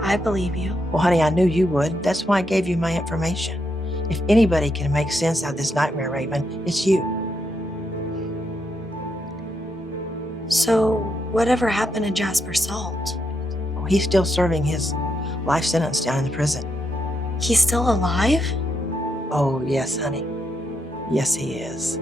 I believe you. Well, honey, I knew you would. That's why I gave you my information. If anybody can make sense out of this nightmare, Raven, it's you. So, whatever happened to Jasper Salt? Oh, he's still serving his life sentence down in the prison. He's still alive? Oh, yes, honey. Yes, he is.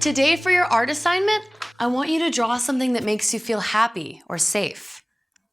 Today for your art assignment, I want you to draw something that makes you feel happy or safe.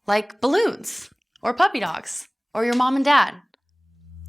Like balloons, or puppy dogs, or your mom and dad.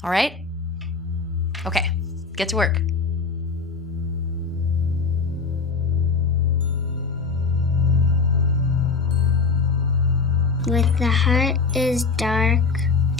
All right? Okay, get to work. With the heart is dark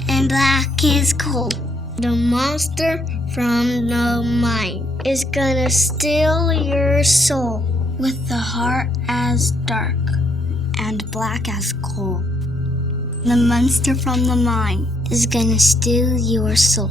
and black is cold. The monster from the mine is gonna steal your soul. With the heart as dark and black as coal. The monster from the mine is gonna steal your soul.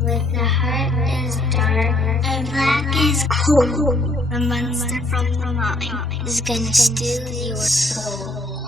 With the heart is dark and black is cold. The monster from the mine is gonna steal your soul.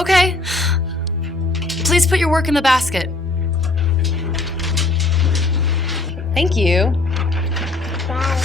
Okay. Please put your work in the basket. Thank you. Bye.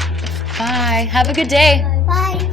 Bye. Have a good day. Bye.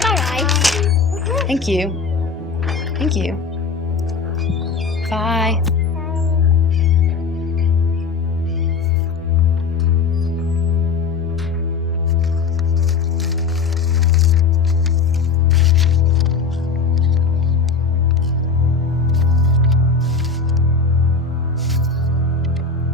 Bye. Thank you. Thank you. Bye.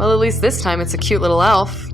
Well, at least this time it's a cute little elf.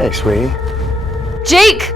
Hey, sweetie. Jake!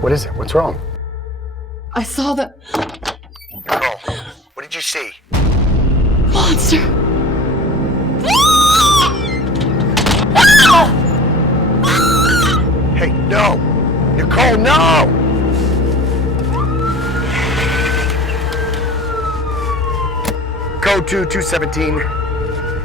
What is it? What's wrong? I saw the Girl, what did you see? monster. Hey, no! Nicole, no! Code 2217,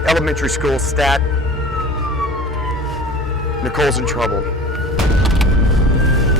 elementary school, stat. Nicole's in trouble.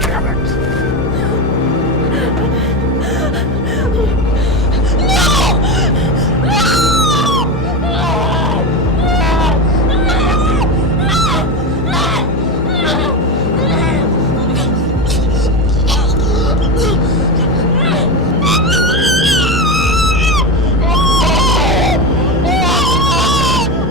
Damn it.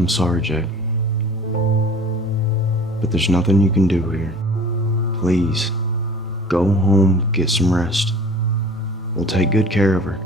I'm sorry, Jay. But there's nothing you can do here. Please, go home, get some rest. We'll take good care of her.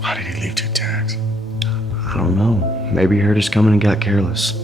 Why did he leave 2 tags? I don't know. Maybe he heard us coming and got careless.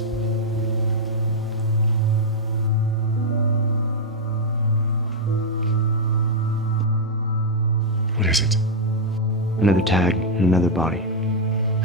What is it? Another tag and another body.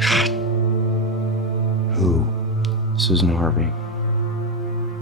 God. Who? Susan Harvey.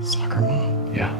Soccer mom? Yeah.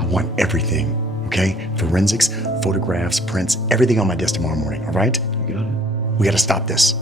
I want everything, okay? Forensics, photographs, prints, everything on my desk tomorrow morning, all right? You got it. We gotta stop this.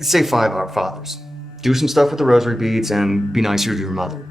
Say 5 Our Fathers. Do some stuff with the rosary beads and be nicer to your mother.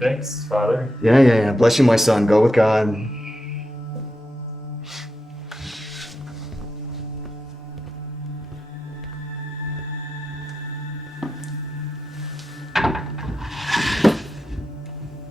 Thanks, Father. Yeah. Bless you, my son. Go with God.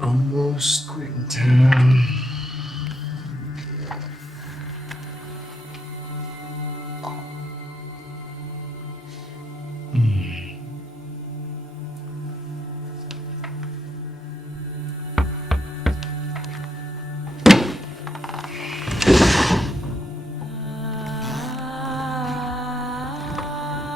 Almost quitting town.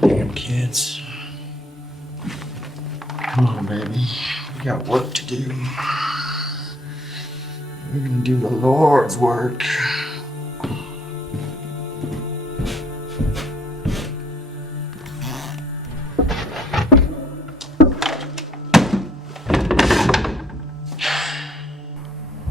Damn kids. Come on, baby. We got work to do. We're gonna do the Lord's work.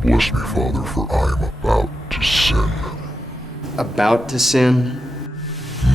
Bless me, Father, for I am about to sin. About to sin?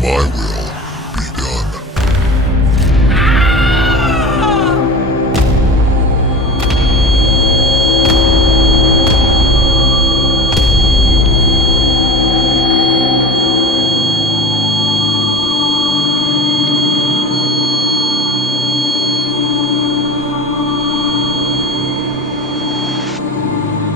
My will be done.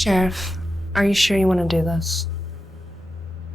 Sheriff, are you sure you want to do this?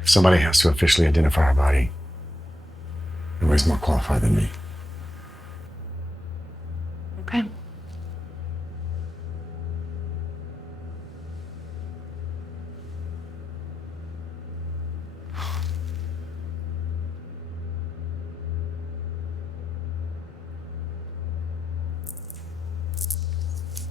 If somebody has to officially identify her body, nobody's more qualified than me. Okay.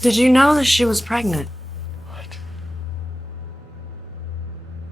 Did you know that she was pregnant? What?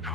No.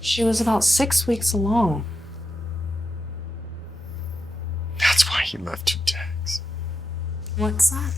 She was about 6 weeks along. That's why he left 2 tags. What's that?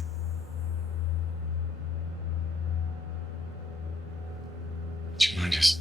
Would you mind just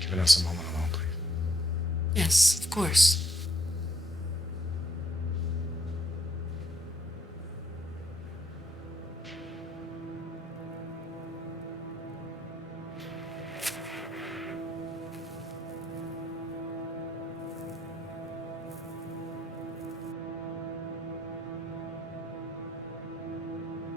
giving us a moment alone, please? Yes, of course.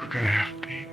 We're gonna have a baby.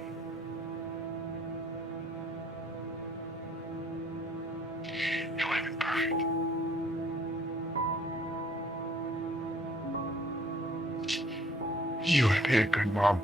It would have been perfect. You would have been a good mom.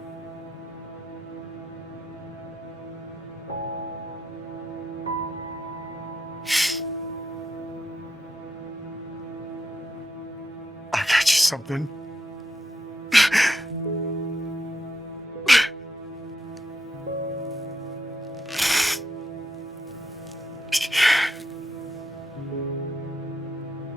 I got you something.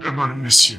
I'm gonna miss you.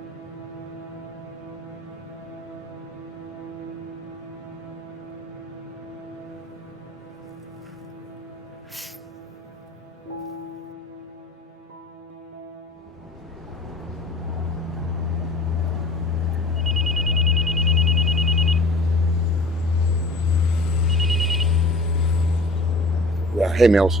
Yeah, hey, Mills.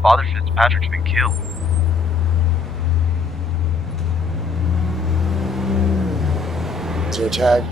Father Fitzpatrick's been killed. Is there a tag?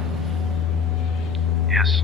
Yes.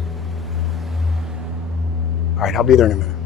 All right, I'll be there in a minute.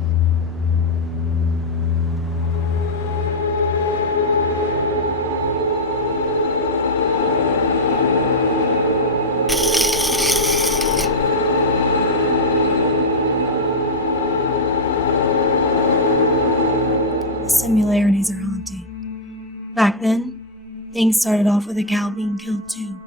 Similarities are haunting. Back then, things started off with a cow being killed too.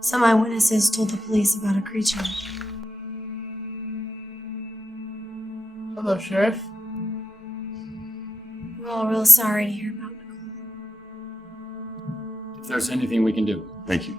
Some eyewitnesses told the police about a creature. Hello, Sheriff. We're all real sorry to hear about Nicole. If there's anything we can do. Thank you.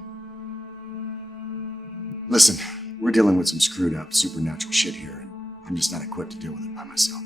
Listen, we're dealing with some screwed up supernatural shit here, and I'm just not equipped to deal with it by myself.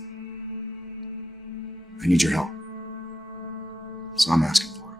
I need your help. So I'm asking for it.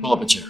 Pull up a chair.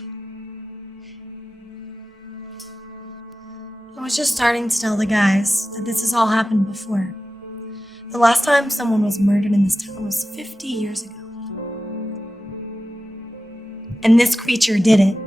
I was just starting to tell the guys that this has all happened before. The last time someone was murdered in this town was 50 years ago. And this creature did it.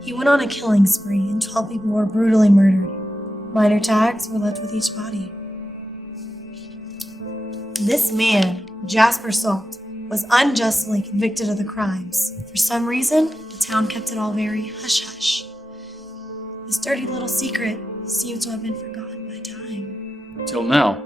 He went on a killing spree and 12 people were brutally murdered. Minor tags were left with each body. This man, Jasper Salt, was unjustly convicted of the crimes. For some reason, the town kept it all very hush-hush. This dirty little secret seems to have been forgotten by time. Till now.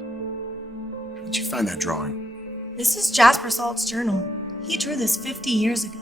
How'd you find that drawing? This is Jasper Salt's journal. He drew this 50 years ago.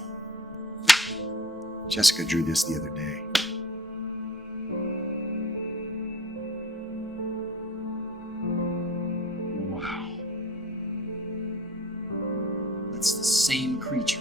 Jessica drew this the other day. Wow. That's the same creature.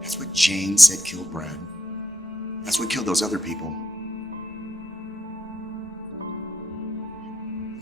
That's what Jane said killed Brad. That's what killed those other people.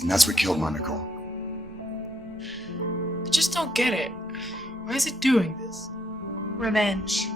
And that's what killed my Nicole. I just don't get it. Why is it doing this? Revenge.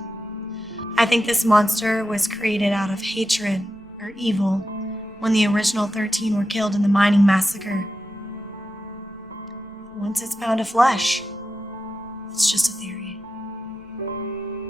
I think this monster was created out of hatred or evil when the original 13 were killed in the mining massacre. Once it's pound of flesh, it's just a theory.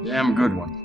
Damn good one.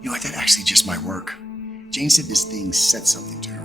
You know what, that actually just might work. Jane said this thing said something to her.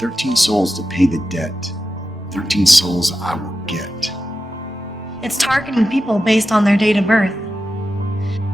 13 souls to pay the debt. 13 souls I will get. It's targeting people based on their date of birth.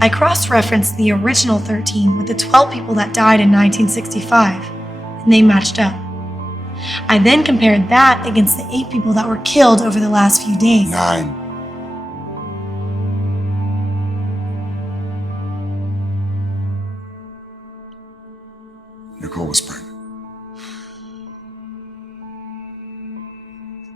I cross-referenced the original 13 with the 12 people that died in 1965, and they matched up. I then compared that against the 8 people that were killed over the last few days. 9. Nicole was pregnant.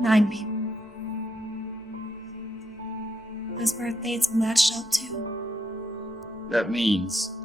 Nine people. Those birth dates matched up too. That means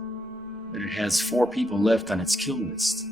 that it has 4 people left on its kill list.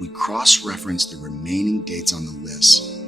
We cross-referenced the remaining dates on the list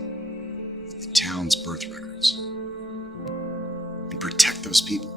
with the town's birth records and protect those people.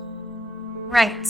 Right.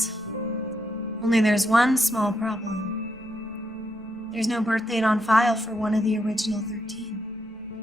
Only there's one small problem. There's no birth date on file for one of the original 13.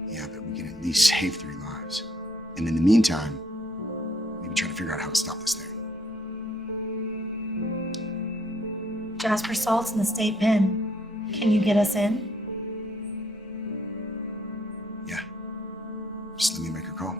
Yeah, but we can at least save 3 lives. And in the meantime, maybe try to figure out how to stop this thing. Jasper Salt's in the state pen. Can you get us in? Yeah. Just let me make a call.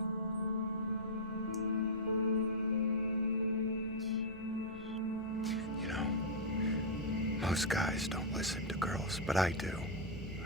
You know, most guys don't listen to girls, but I do.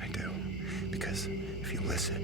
I do. Because if you listen,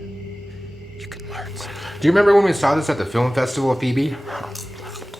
you can learn something. Do you remember when we saw this at the film festival, Phoebe?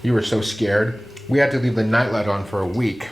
You were so scared. We had to leave the nightlight on for a week.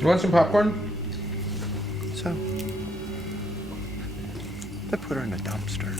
You want some popcorn? So, I put her in a dumpster.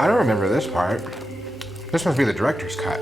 I don't remember this part. This must be the director's cut.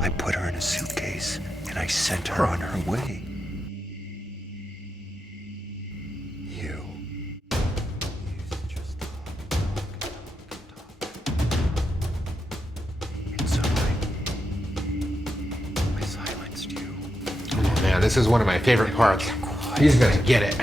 I put her in a suitcase and I sent her on her way. You. Oh man, this is one of my favorite parts. He's gonna get it.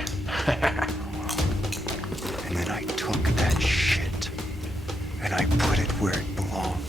And then I took that shit and I put it where it belonged.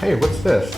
Hey, what's this?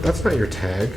That's not your tag.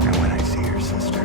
And when I see your sister,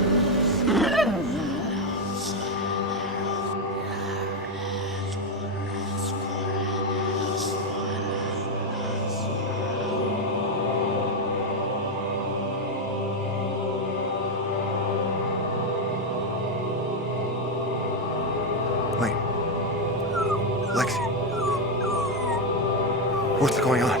what's going on?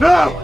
No!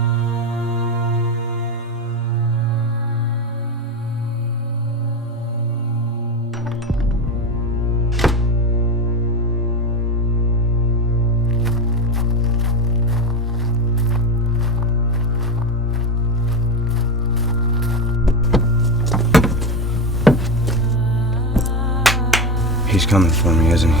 coming for me, isn't he?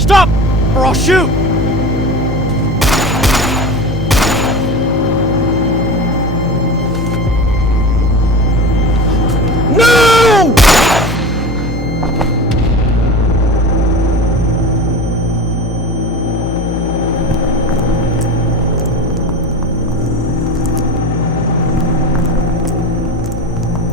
Stop, or I'll shoot! No!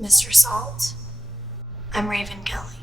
Mr. Salt, I'm Raven Kelly.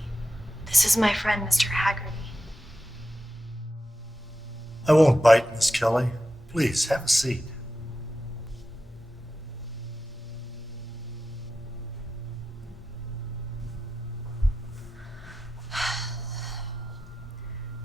This is my friend, Mr. Hagardy. I won't bite, Miss Kelly. Please, have a seat.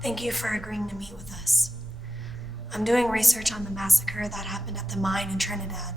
Thank you for agreeing to meet with us. I'm doing research on the massacre that happened at the mine in Trinidad.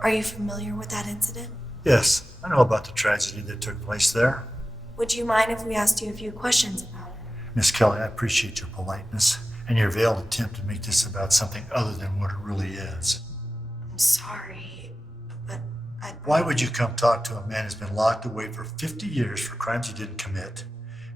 Are you familiar with that incident? Yes, I know about the tragedy that took place there. Would you mind if we asked you a few questions about it? Miss Kelly, I appreciate your politeness and your veiled attempt to make this about something other than what it really is. I'm sorry, but Why would you come talk to a man who's been locked away for 50 years for crimes he didn't commit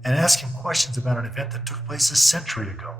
and ask him questions about an event that took place a century ago?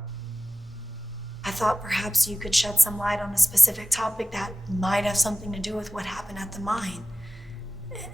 I thought perhaps you could shed some light on a specific topic that might have something to do with what happened at the mine,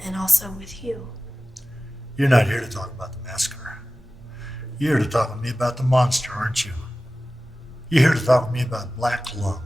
and also with you. You're not here to talk about the massacre. You're here to talk with me about the monster, aren't you? You're here to talk with me about Black Lung.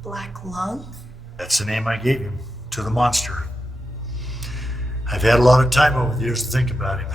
Black Lung? That's the name I gave him, to the monster. I've had a lot of time over the years to think about him.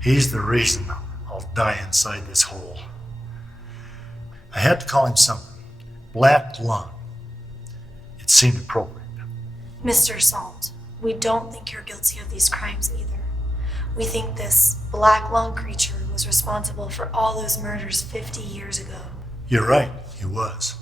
He's the reason I'll die inside this hole. I had to call him something. Black Lung. It seemed appropriate. Mr. Salt, we don't think you're guilty of these crimes either. We think this Black Lung creature was responsible for all those murders 50 years ago. You're right, he was.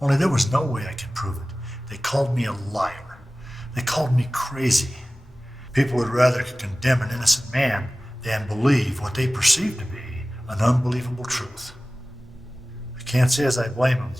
Only there was no way I could prove it. They called me a liar. They called me crazy. People would rather condemn an innocent man than believe what they perceive to be an unbelievable truth. I can't say as I blame them.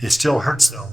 It still hurts though.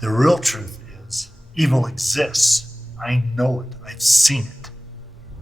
The real truth is, evil exists. I know it. I've seen it.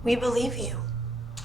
We believe you.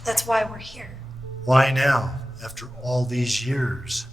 That's why we're here. Why now, after all these years?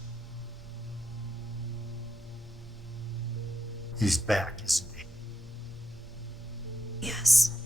He's back, isn't he? Yes.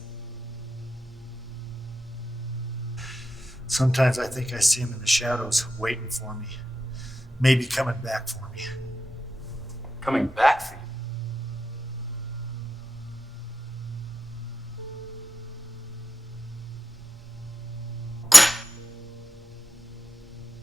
Sometimes I think I see him in the shadows, waiting for me. Maybe coming back for me. Coming back for you?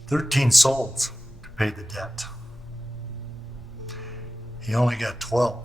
13 souls to pay the debt. He only got 12.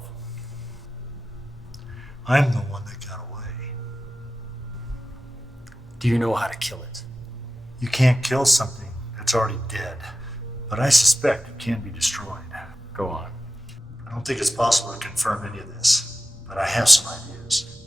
I'm the one that got away. Do you know how to kill it? You can't kill something that's already dead, but I suspect it can be destroyed. Go on. I don't think it's possible to confirm any of this, but I have some ideas.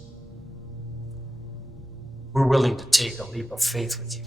We're willing to take a leap of faith with you.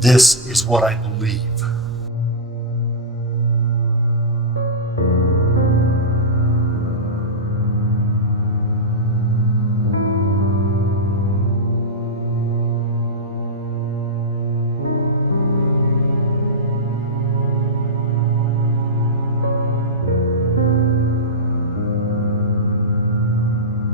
This is what I believe.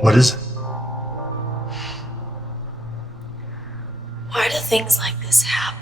What is it? Why does things like this happen.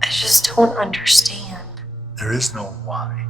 I just don't understand. There is no why.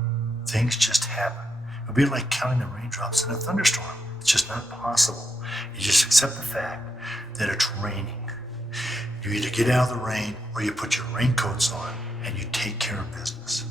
Things just happen. It would be like counting the raindrops in a thunderstorm. It's just not possible. You just accept the fact that it's raining. You either get out of the rain or you put your raincoats on and you take care of business.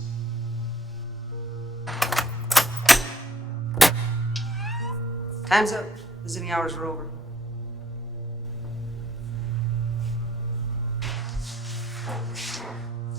Time's up. Visiting hours are over.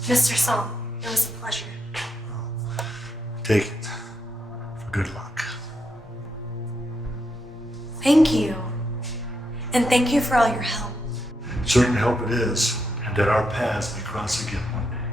Mr. Saul, it was a pleasure. Take it. For good luck. Thank you. And thank you for all your help. Certainly hope it is, and that our paths may cross again one day.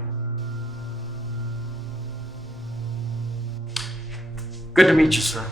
Good to meet you, sir.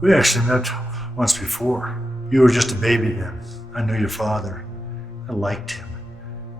We actually met once before. You were just a baby then. I knew your father. I liked him.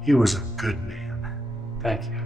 He was a good man. Thank you.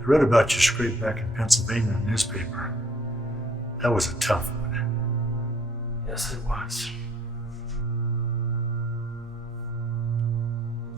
I read about your scrape back in Pennsylvania in the newspaper. That was a tough one. Yes, it was.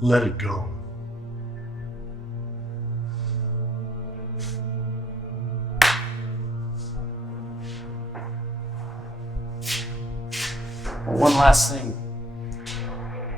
Let it go. Well, one last thing.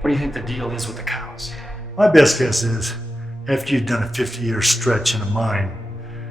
What do you think the deal is with the cows? My best guess is, after you've done a 50-year stretch in a mine,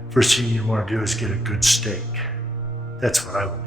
first thing you want to do is get a good steak. That's what I would do.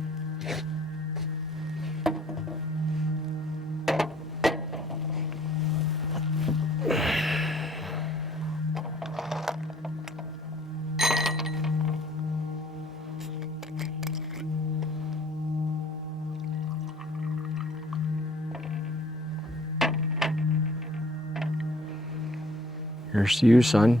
Here's to you, son.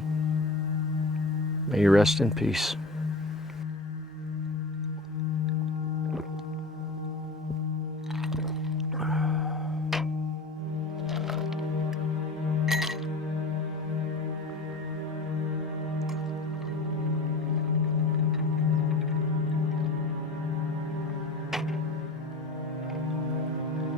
May you rest in peace.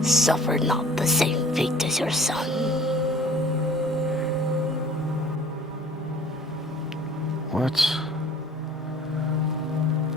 Suffer not the same fate as your son. What?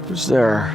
Who's there?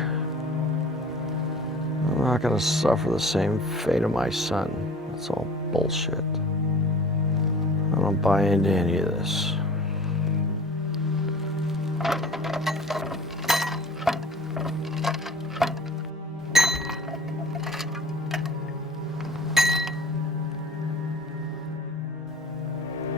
I'm not gonna suffer the same fate of my son. That's all bullshit. I don't buy into any of this.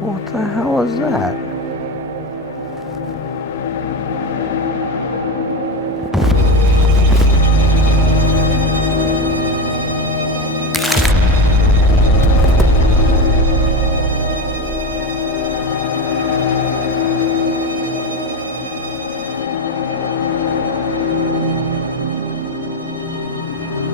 What the hell is that?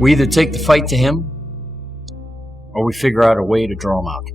We either take the fight to him, or we figure out a way to draw him out.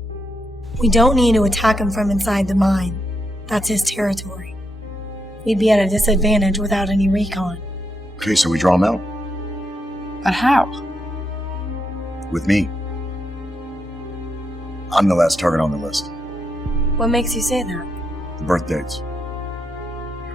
We don't need to attack him from inside the mine. That's his territory. We'd be at a disadvantage without any recon. Okay, so we draw him out. But how? With me. I'm the last target on the list. What makes you say that? The birth dates.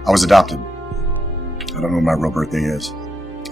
I was adopted. I don't know what my real birthday is.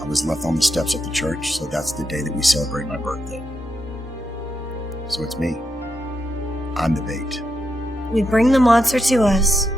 I was left on the steps at the church, so that's the day that we celebrate my birthday. So it's me. I'm the bait. We bring the monster to us,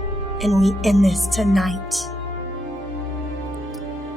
and we end this tonight.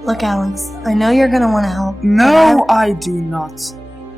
Look, Alex, I know you're gonna want to help. No, I do not.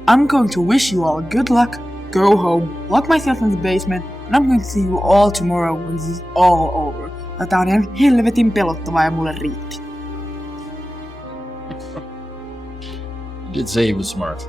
I'm going to wish you all good luck, go home, lock myself in the basement, and I'm going to see you all tomorrow when this is all over. Tää on ihan helvetin pelottavaa ja mulle riitti. You did say he was smart.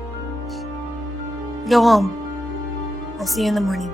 Go home. I'll see you in the morning.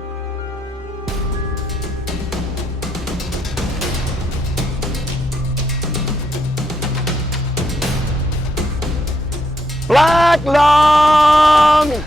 Black Lung!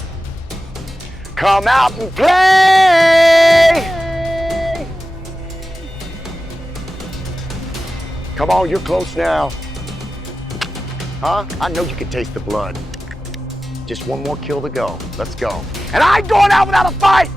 Come out and play! Come on, you're close now. Huh? I know you can taste the blood. Just one more kill to go. Let's go. And I ain't going out without a fight!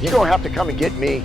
You're gonna have to come and get me.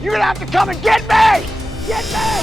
You're gonna have to come and get me! Get me!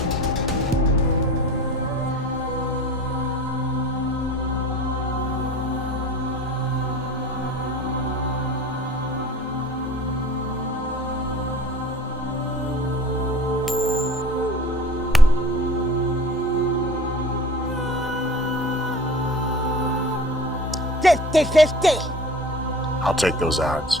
I'll take those odds.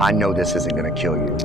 I know this isn't gonna kill you,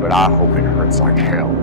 but I hope it hurts like hell.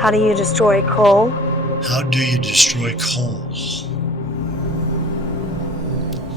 How do you destroy coal? How do you destroy coal?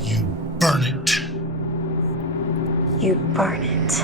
You burn it. You burn it.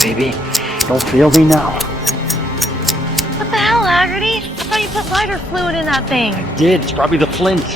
Baby, don't fail me now. What the hell, Hagardy? I thought you put lighter fluid in that thing. I did. It's probably the flint.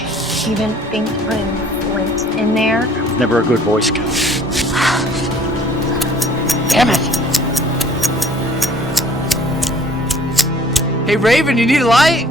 You didn't think putting flint in there? I was never a good Boy Scout. Damn it! Hey Raven, you need a light?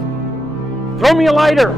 Throw me a lighter!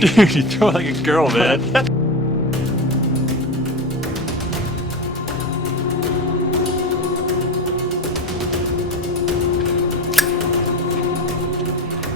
Dude, you throw like a girl, man.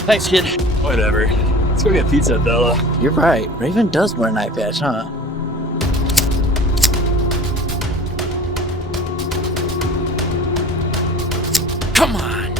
Thanks, kid. Whatever. Let's go get pizza, Bella. You're right. Raven does wear an eye patch, huh? Come on!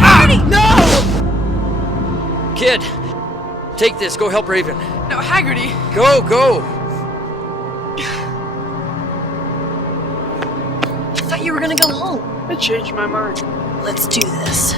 Hagardy! No! Kid, take this. Go help Raven. No, Hagardy. Go! gonna go home. I changed my mind. Let's do this.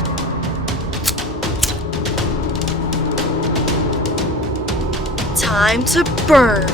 Time to burn.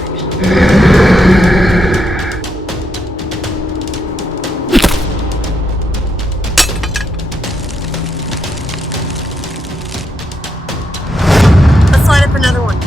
Let's line up another one.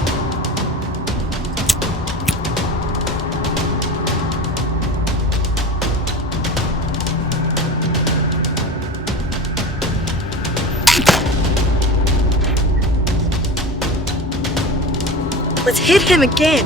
Let's hit him again.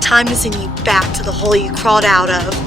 Time to send you back to the hole you crawled out of.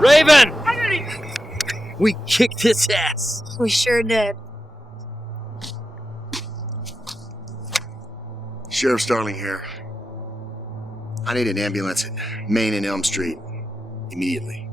Raven! We kicked his ass. We sure did. Sheriff Starling here. I need an ambulance at Main and Elm Street. Immediately.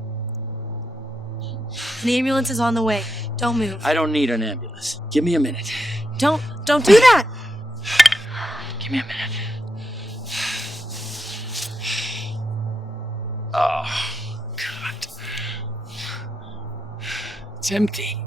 The ambulance is on the way. Don't move. I don't need an ambulance. Give me a minute. Don't do that! Give me a minute. Oh, God. It's empty.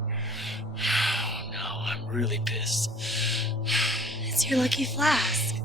Oh, no, I'm really pissed. It's your lucky flask.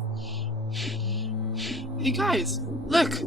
Hey guys, look!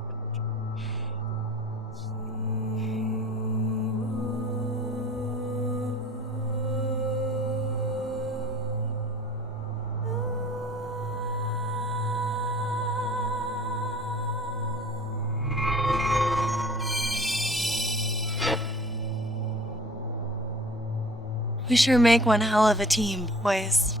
We sure make one hell of a team, boys.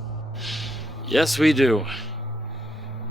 Yes, we do.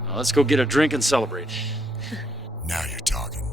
Now let's go get a drink and celebrate. Now you're talking.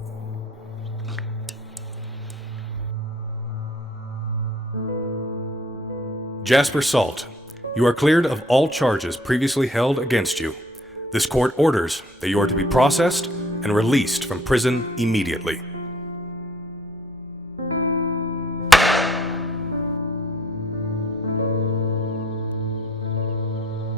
Jasper Salt, you are cleared of all charges previously held against you. This court orders that you are to be processed and released from prison immediately.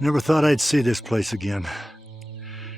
Never thought I'd see this place again.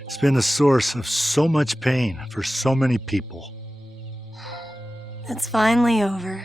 It's been the source of so much pain for so many people. It's finally over.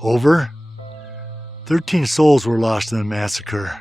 Over? 13 souls were lost in the massacre.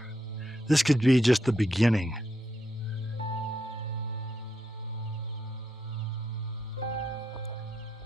This could be just the beginning.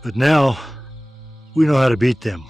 But now, we know how to beat them.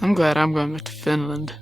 I'm glad I'm going back to Finland.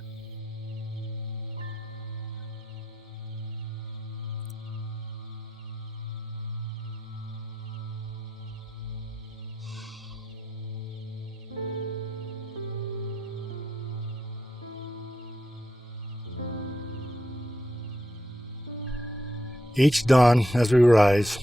Each dawn as we rise,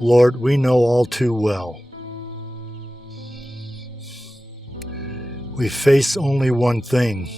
Lord, we know all too well. We face only one thing,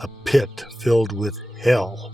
a pit filled with hell.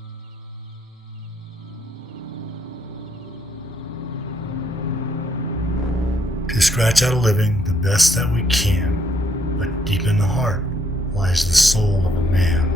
To scratch out a living the best that we can, but deep in the heart lies the soul of a man.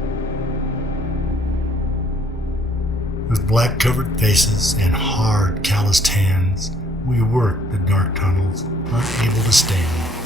With black-covered faces and hard, calloused hands, we work the dark tunnels, unable to stand.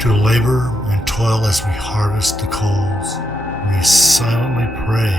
To labor and toil as we harvest the coals, we silently pray,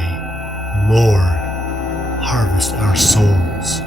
Lord, harvest our souls.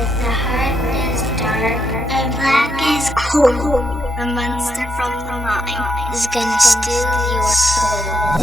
The heart is dark and black is cold. The monster from the mine is gonna steal your soul.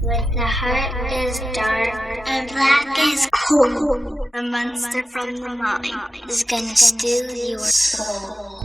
When the heart is dark and black is cold, the monster from the mine is gonna steal your soul.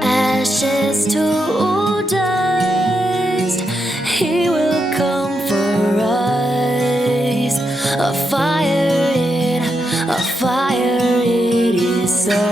Ashes to dust, he will come for us. A fire it is so.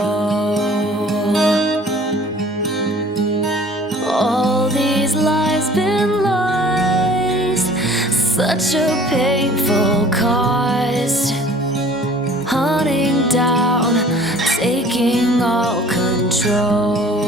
All these lives been lost, such a painful cost. Hunting down, taking all control.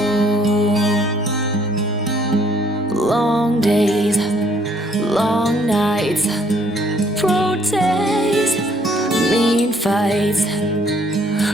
Long days, long nights, protest, mean fights.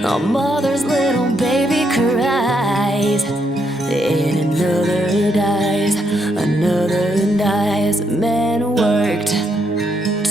A mother's little baby cries, and another dies, another dies. Men worked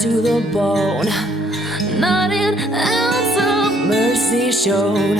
to the bone, not an ounce of mercy shown.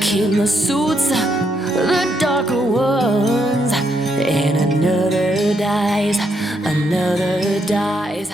Kill the suits, the darker ones, and another dies, another dies.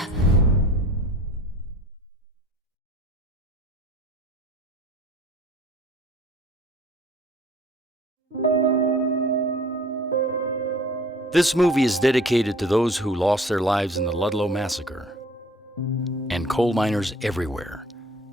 This movie is dedicated to those who lost their lives in the Ludlow Massacre, and coal miners everywhere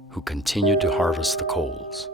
who continue to harvest the coals.